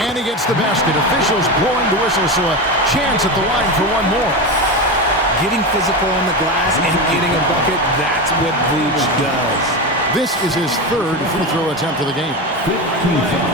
And he gets the basket. Officials blowing the whistle, so a chance at the line for one more. Getting physical on the glass and getting a bucket, that's what Vooch does. This is his 3rd free throw attempt of the game. 15 foul.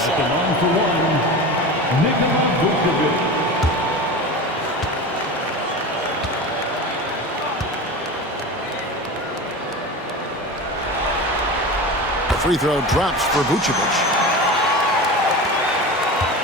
At the line for 1, Nikola Vucevic. Free throw drops for Vucevic.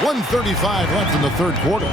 1:35 left in the 3rd quarter.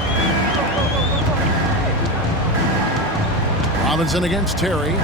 Robinson against Terry.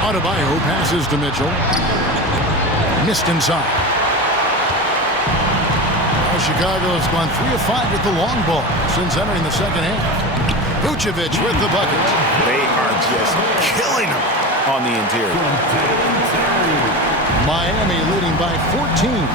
Adebayo passes to Mitchell. Missed inside. Well, Chicago has gone 3 of 5 with the long ball since entering the second half. Vucevic with the bucket. They are just killing him on the interior. Miami leading by 14.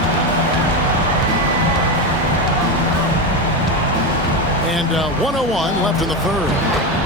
And 1:01 left in the 3rd.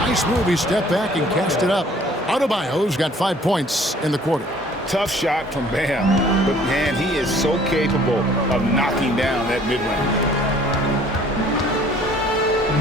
Nice move. He stepped back and cast it up. Adebayo's got 5 points in the quarter. Tough shot from Bam, but man, he is so capable of knocking down that mid-range.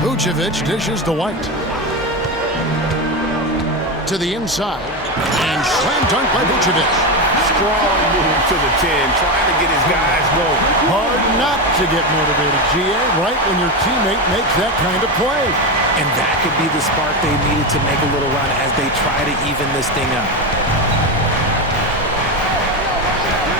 Vucevic dishes to White. To the inside. And slam dunk by Vucevic. strong move to the 10, trying to get his guys going. Hard not to get motivated, GA, right when your teammate makes that kind of play. And that could be the spark they needed to make a little run as they try to even this thing up.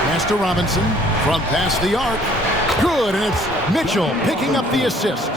Master Robinson from past the arc. Good, and it's Mitchell picking up the assist.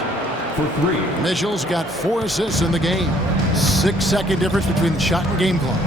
For 3. Mitchell's got 4 assists in the game. 6-second difference between the shot and game clock.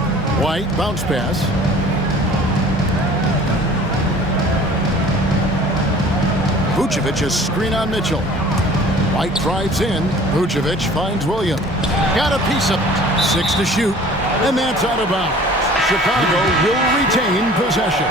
White, bounce pass. Vucevic, a screen on Mitchell. White drives in. Vucevic finds Williams. Got a piece of it. 6 to shoot, and that's out of bounds. Chicago will retain possession.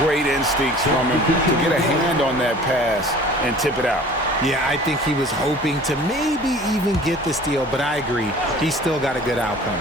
Great instincts from him to get a hand on that pass and tip it out. Yeah, I think he was hoping to maybe even get the steal, but I agree. He still got a good outcome.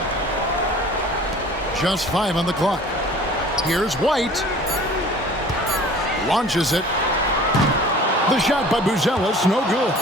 Just 5 on the clock. Here's White. Launches it. The shot by Buzelis, no good.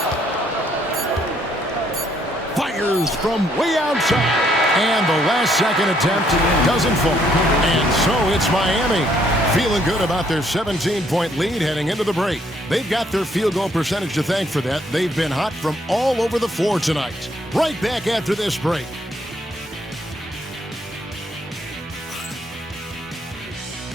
Fires from way outside. And the last second attempt doesn't fall. And so it's Miami. Feeling good about their 17-point lead heading into the break. They've got their field goal percentage to thank for that. They've been hot from all over the floor tonight. Right back after this break.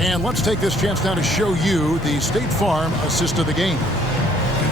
And let's take this chance now to show you the State Farm assist of the game.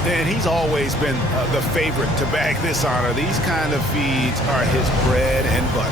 And he's always been the favorite to bag this honor. These kind of feeds are his bread and butter.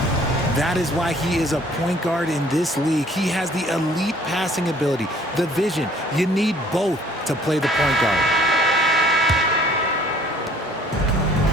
That is why he is a point guard in this league. He has the elite passing ability, the vision. You need both to play the point guard.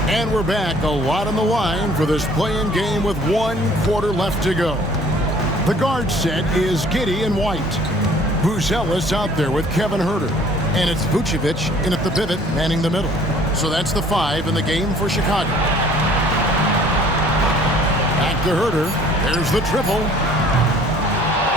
And we're back. A lot on the line for this play-in game with 1 quarter left to go. The guard set is Giddey and White. Buzelis out there with Kevin Huerter. And it's Vucevic in at the pivot, manning the middle. So that's the 5 in the game for Chicago. Back to Huerter. There's the triple.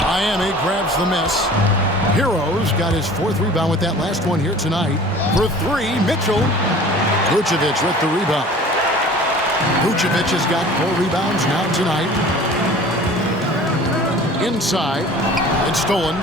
Miami grabs the miss. Heroes got his 4th rebound with that last one here tonight. For 3, Mitchell. Vucevic with the rebound. Vucevic has got 4 rebounds now tonight. Inside, it's stolen.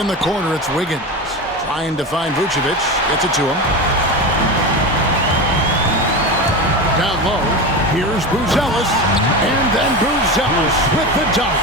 In the corner, it's Wiggins. Trying to find Vucevic. Gets it to him. Down low, here's Buzelis. And then Buzelis with the dunk.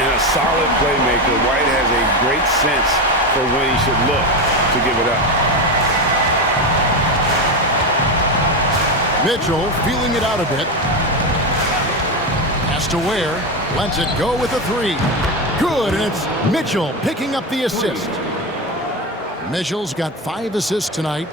And a solid playmaker. White has a great sense for when he should look to give it up. Mitchell feeling it out a bit. To Ware, lets it go with a 3. Good, and it's Mitchell picking up the assist. Mitchell's got 5 assists tonight.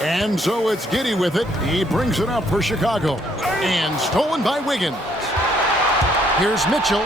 And so it's Giddey with it. He brings it up for Chicago. And stolen by Wiggins. Here's Mitchell.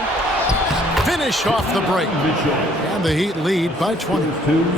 Finished off the break. And the Heat lead by 20.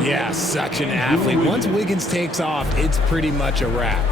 Yeah, such an athlete. Once Wiggins takes off, it's pretty much a wrap.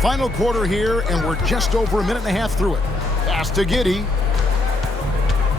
Final quarter here, and we're just over 1.5 minutes through it. Pass to Giddey.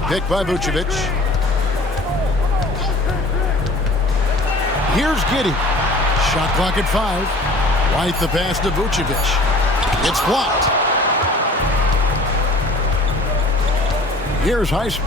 Picked by Vucevic. Here's Giddey. Shot clock at 5. White the pass to Vucevic. It's blocked. Here's Highsmith.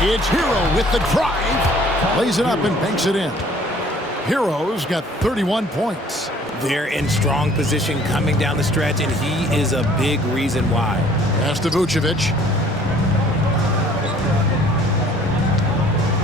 It's Hero with the drive. Lays it up and banks it in. Hero's got 31 points. They're in strong position coming down the stretch, and he is a big reason why. Pass to Vucevic.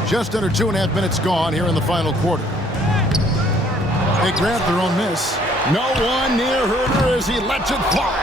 Just under 2.5 minutes gone here in the final quarter. They grab their own miss. No one near Huerter as he lets it fly.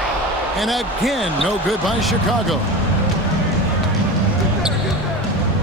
And again, no good by Chicago.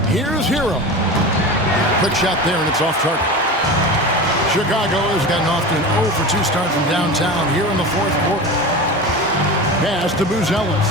Here's Hero. Quick shot there, and it's off target. Chicago has gotten off to an 0 for 2 start from downtown here in the 4th quarter. Pass to Buzelis.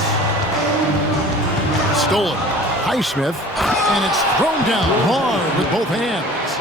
Stolen. Highsmith. And it's thrown down hard with both hands.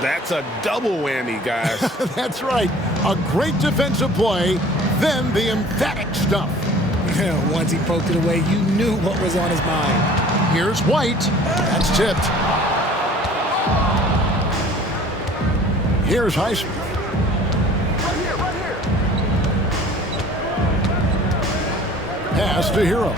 That's a double whammy, guys. That's right. A great defensive play, then the emphatic stuff. Once he poked it away, you knew what was on his mind. Here's White. That's tipped. Here's Highsmith. Pass to Hero.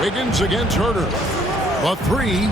Wiggins against Herter. A three.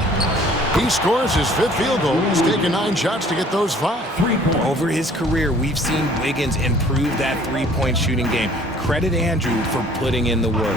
He scores his 5th field goal. He's taken 9 shots to get those 5. Over his career, we've seen Wiggins improve that three-point shooting game. Credit Andrew for putting in the work.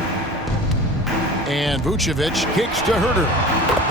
And Vucevic kicks to Herter.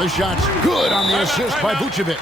The shot's good on the assist by Vucevic.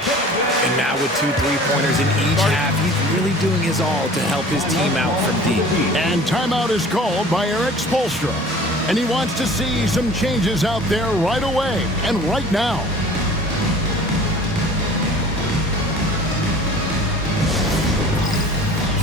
And now with 2 3-pointers in each half, he's really doing his all to help his team out from deep. And timeout is called by Eric Spoelstra. And he wants to see some changes out there right away and right now.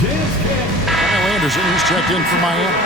Kyle Anderson, he's checked in for Miami.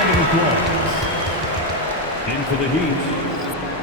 In for the Heat,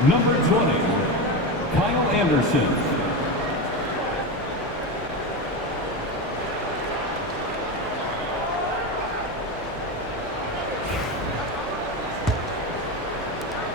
number 20, Kyle Anderson.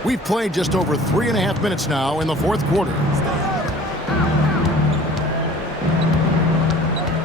We've played just over 3.5 minutes now in the 4th quarter.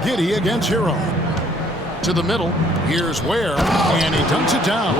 Giddey against Hero. To the middle. Here's Ware, and he dunks it down.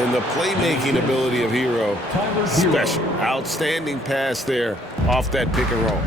And the playmaking ability of Hero, special. Outstanding pass there off that pick and roll.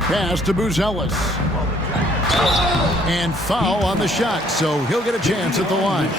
Pass to Buzelis. And foul on the shot, so he'll get a chance at the line.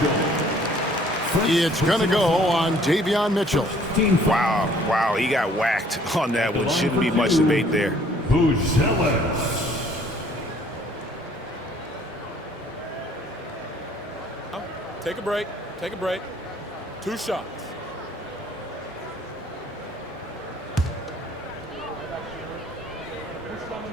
It's going to go on Davion Mitchell. Wow, he got whacked on that one. Shouldn't be much debate there. Buzelis. Take a break. Take a break. 2 shots.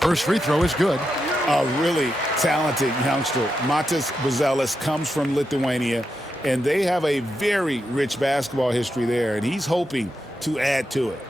First free throw is good. A really talented youngster. Matas Buzelis comes from Lithuania, and they have a very rich basketball history there, and he's hoping to add to it.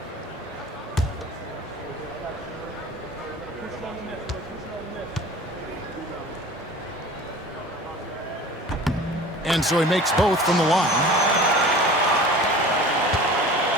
And so he makes both from the line.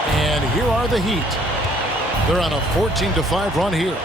And here are the Heat. They're on a 14-5 run here.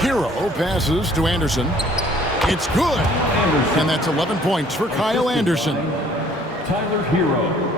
Hero passes to Anderson. It's good. And that's 11 points for Kyle Anderson. Tyler Hero.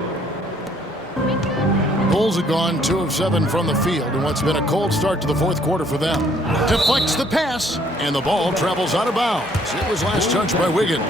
Bulls have gone 2 of 7 from the field in what's been a cold start to the 4th quarter for them. Deflects the pass, and the ball travels out of bounds. It was last touched by Wiggins.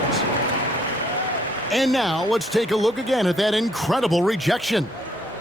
And now let's take a look again at that incredible rejection.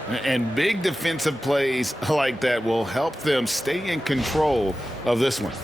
And big defensive plays like that will help them stay in control of this one.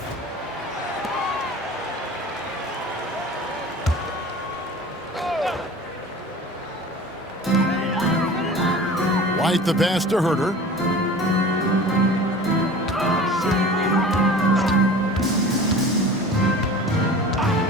White the pass to Herter.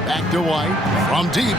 Back to White from deep.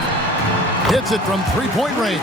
Hits it from 3-point range.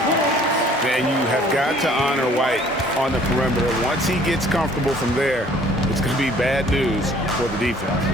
And you have got to honor White on the perimeter. Once he gets comfortable from there, it's going to be bad news for the defense.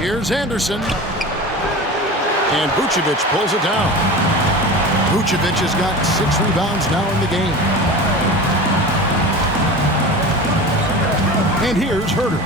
Here's Anderson. And Vucevic pulls it down. Vucevic has got 6 rebounds now in the game. And here's Herter.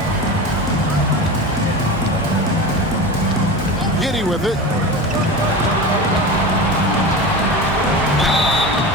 Giddey with it.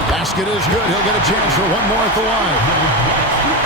Basket is good. He'll get a chance for one more at the line.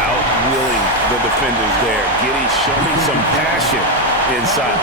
Outwilling the defenders there. Giddey showing some passion inside.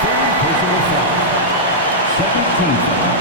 Third personal foul. Second team foul.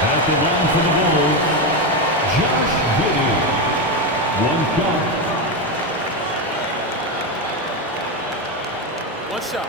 At the line for the Bulls, Josh Giddey. 1 shot. 1 shot.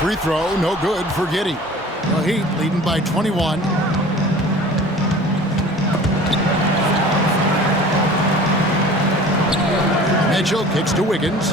Free throw, no good for Giddey. The Heat leading by 21. Mitchell kicks to Wiggins.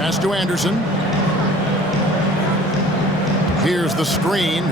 Pass to Anderson. Here's the screen.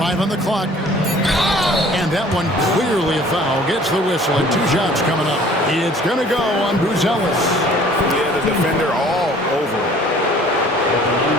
5 on the clock. And that one clearly a foul. Gets the whistle and 2 shots coming up. It's going to go on Buzelis. Yeah, the defender all over it.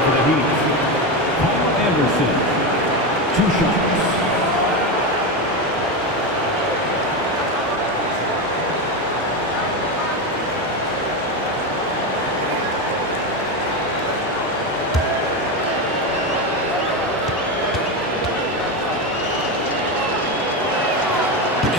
For the Heat, Kyle Anderson. 2 shots.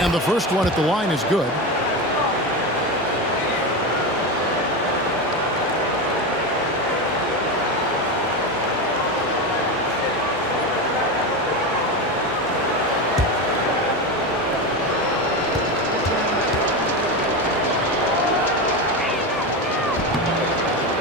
And the first one at the line is good.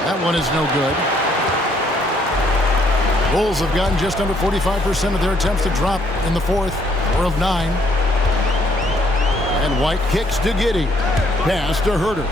That one is no good. Bulls have gotten just under 45% of their attempts to drop in the fourth, 4 of 9. And White kicks to Giddey. Pass to Herter.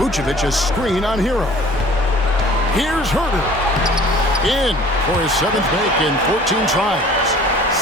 Vucevic a screen on Hero. Here's Herter. In for his 7th make in 14 tries.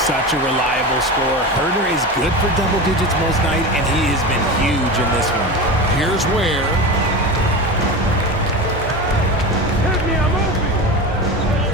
Such a reliable scorer. Herter is good for double digits most night, and he has been huge in this one. Here's Ware.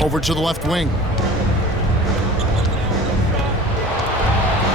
Over to the left wing.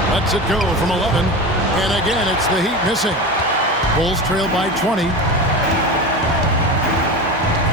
Lets it go from 11. And again, it's the Heat missing. Bulls trail by 20.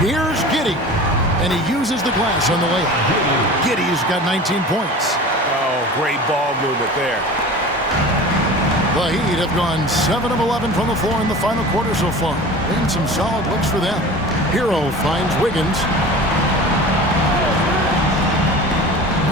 Here's Giddey. And he uses the glass on the layup. Giddey's got 19 points. Oh, great ball movement there. The Heat have gone 7 of 11 from the floor in the final quarter so far. And some solid looks for them. Hero finds Wiggins.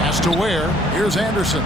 Pass to Ware. Here's Anderson.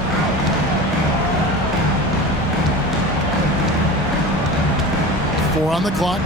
Four on the clock.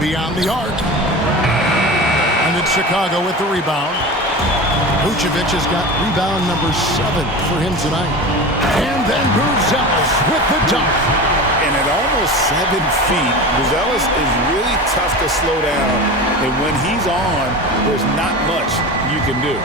Beyond the arc. And it's Chicago with the rebound. Vucevic has got rebound number 7 for him tonight. And then Buzelis with the dunk. And at almost 7 feet, Buzelis is really tough to slow down. And when he's on, there's not much you can do.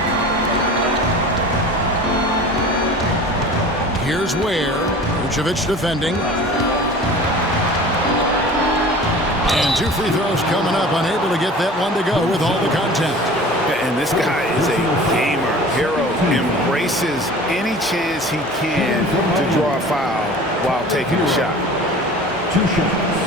Here's Ware. Vucevic defending. And 2 free throws coming up, unable to get that one to go with all the contact. And this guy is a gamer. Hero embraces any chance he can to draw a foul while taking a shot. 2 shots.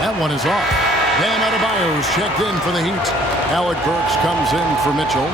That one is off. Bam Adebayo's checked in for the Heat. Alec Burks comes in for Mitchell.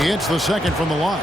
He hits the second from the line.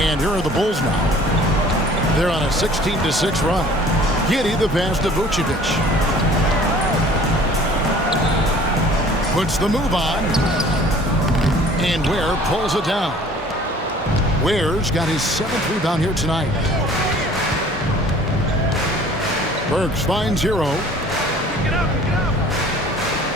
And here are the Bulls now. They're on a 16-6 run. Giddey the pass to Vucevic. Puts the move on. And Ware pulls it down. Ware's got his 7th rebound here tonight. Burks finds Hero.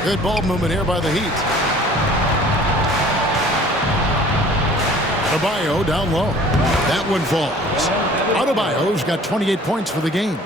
Good ball movement here by the Heat. Adebayo down low. That one falls. Adebayo's got 28 points for the game.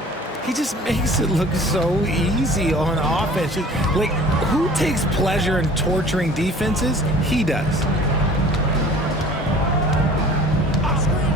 He just makes it look so easy on offense. Like, who takes pleasure in torturing defenses? He does.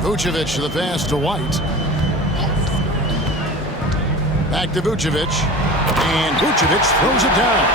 Vucevic the pass to White. Back to Vucevic. And Vucevic throws it down.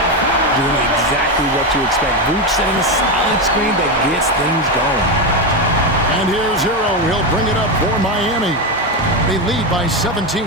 Doing exactly what you expect. Vuce setting a solid screen that gets things going. And here's Hero. He'll bring it up for Miami. They lead by 17.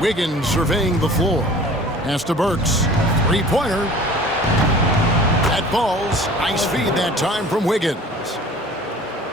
Wiggins surveying the floor. Pass to Burks. Three-pointer. That falls. Nice feed that time from Wiggins.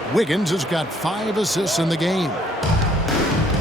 Wiggins has got 5 assists in the game.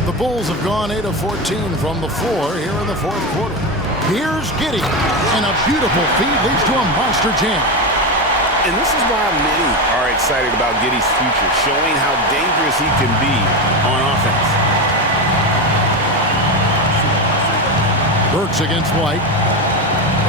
The Bulls have gone 8 of 14 from the floor here in the fourth quarter. Here's Giddey, and a beautiful feed leads to a monster jam. And this is why many are excited about Giddey's future, showing how dangerous he can be on offense. Burks against White.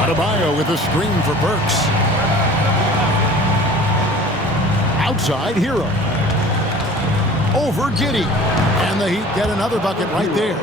Adebayo with a screen for Burks. Outside, Hero. Over Giddey. And the Heat get another bucket right there.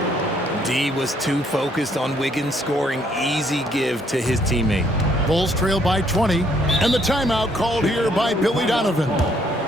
D was too focused on Wiggins scoring. Easy give to his teammate. Bulls trail by 20. And the timeout called here by Billy Donovan.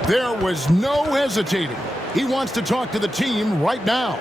There was no hesitating. He wants to talk to the team right now.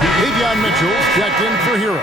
Davion Mitchell checked in for Hero.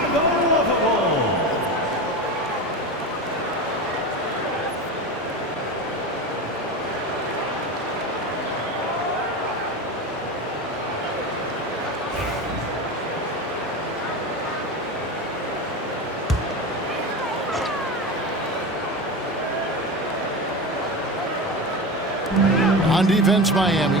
On defense, Miami.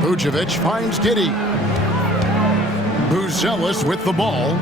Vucevic finds Giddey. Buzelis with the ball.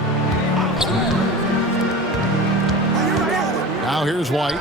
Now here's White.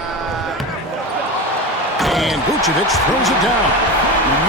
And Vucevic throws it down.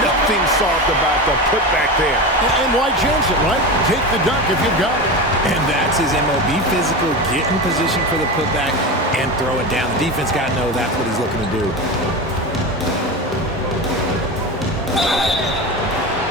Nothing soft about the putback there. And why chance it, right? Take the dunk if you've got it. And that's his MO. Be physical, get in position for the putback, and throw it down. The defense got to know that's what he's looking to do.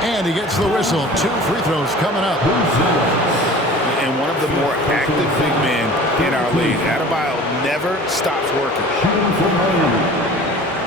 And he gets the whistle. 2 free throws coming up. And one of the more active big men in our league. Adebayo never stops working.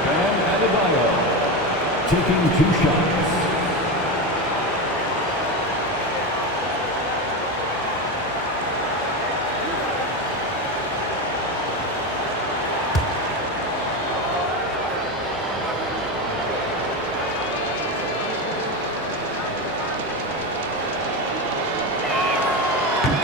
Bam Adebayo taking 2 shots.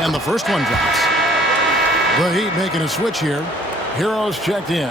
And the first one drops. The Heat making a switch here. Hero's checked in.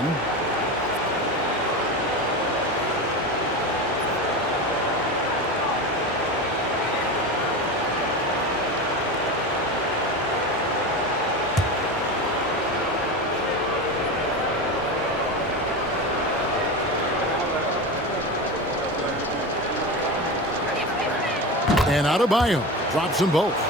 And Adebayo drops them both.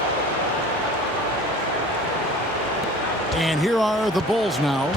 And here are the Bulls now.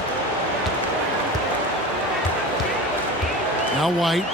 Now White.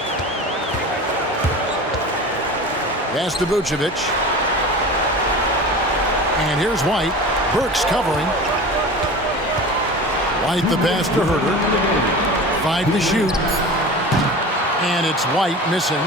Pass to Vucevic. And here's White. Burks covering. White the pass to Herter. 5 to shoot. And it's White missing.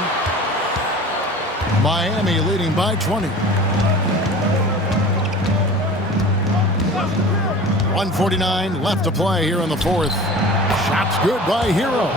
Miami leading by 20. 1:49 left to play here in the fourth. Shots good by Hero.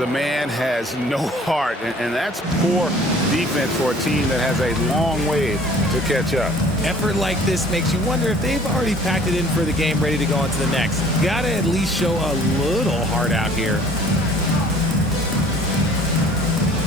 The man has no heart, and that's poor defense for a team that has a long way to catch up. Effort like this makes you wonder if they've already packed it in for the game, ready to go on to the next. Gotta at least show a little heart out here.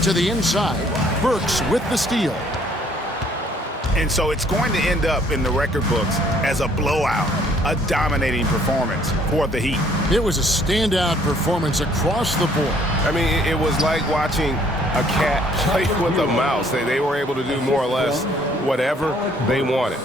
To the inside, Burks with the steal. And so it's going to end up in the record books as a blowout, a dominating performance for the Heat. It was a standout performance across the board. I mean, it was like watching a cat play with a mouse. They were able to do more or less whatever they wanted.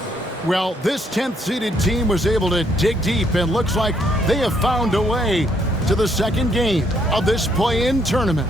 Well, this 10th-seeded team was able to dig deep, and looks like they have found a way to the second game of this play-in tournament.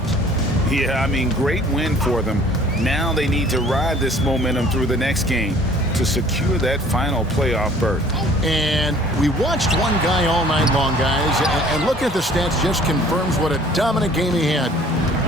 Yeah, I mean, great win for them. Now they need to ride this momentum through the next game to secure that final playoff berth. And we watched one guy all night long, guys, and looking at the stats just confirms what a dominant game he had.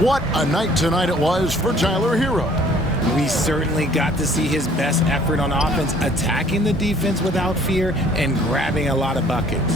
What a night tonight it was for Tyler Hero. We certainly got to see his best effort on offense, attacking the defense without fear and grabbing a lot of buckets.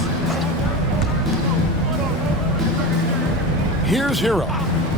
Here's Hero.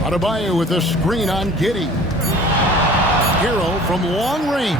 Adebayo with a screen on Giddey. Hero from long range.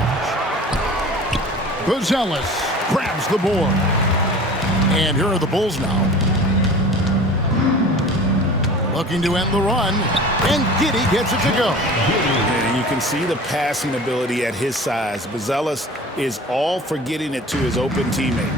Buzelis grabs the board. And here are the Bulls now. Looking to end the run. And Giddey gets it to go. And you can see the passing ability at his size. Buzelis is all for getting it to his open teammate.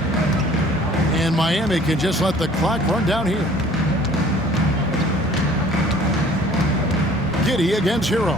And Miami can just let the clock run down here. Giddey against Hero.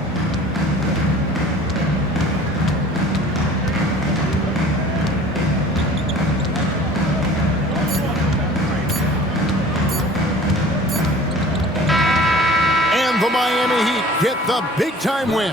And the Miami Heat get the big-time win.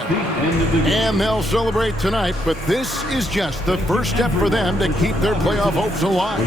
And they'll celebrate tonight, but this is just the first step for them to keep their playoff hopes alive.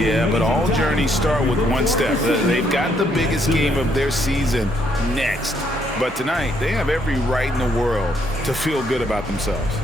Yeah, but all journeys start with one step. They've got the biggest game of their season next. But tonight, they have every right in the world to feel good about themselves.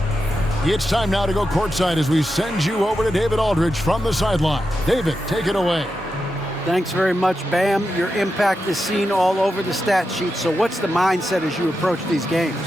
It's time now to go courtside as we send you over to David Aldridge from the sideline. David, take it away. Thanks very much, Bam. Your impact is seen all over the stat sheet. So what's the mindset as you approach these games?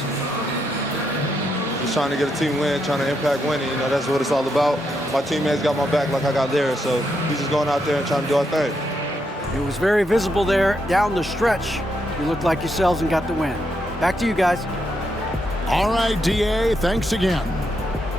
Just trying to get a team win, trying to impact winning. You know, that's what it's all about. My teammates got my back like I got theirs. So he's just going out there and trying to do our thing. It was very visible there down the stretch. You looked like yourselves and got the win. Back to you guys. All right, DA, thanks again.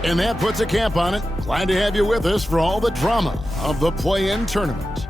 And that puts a cap on it. Glad to have you with us for all the drama of the play-in tournament.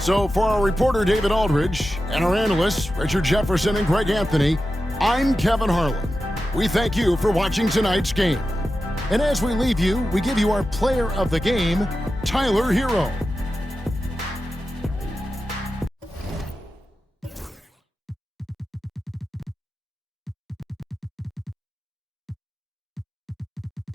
So for our reporter, David Aldridge, and our analysts, Richard Jefferson and Greg Anthony, I'm Kevin Harlan. We thank you for watching tonight's game. And as we leave you, we give you our player of the game, Tyler Hero.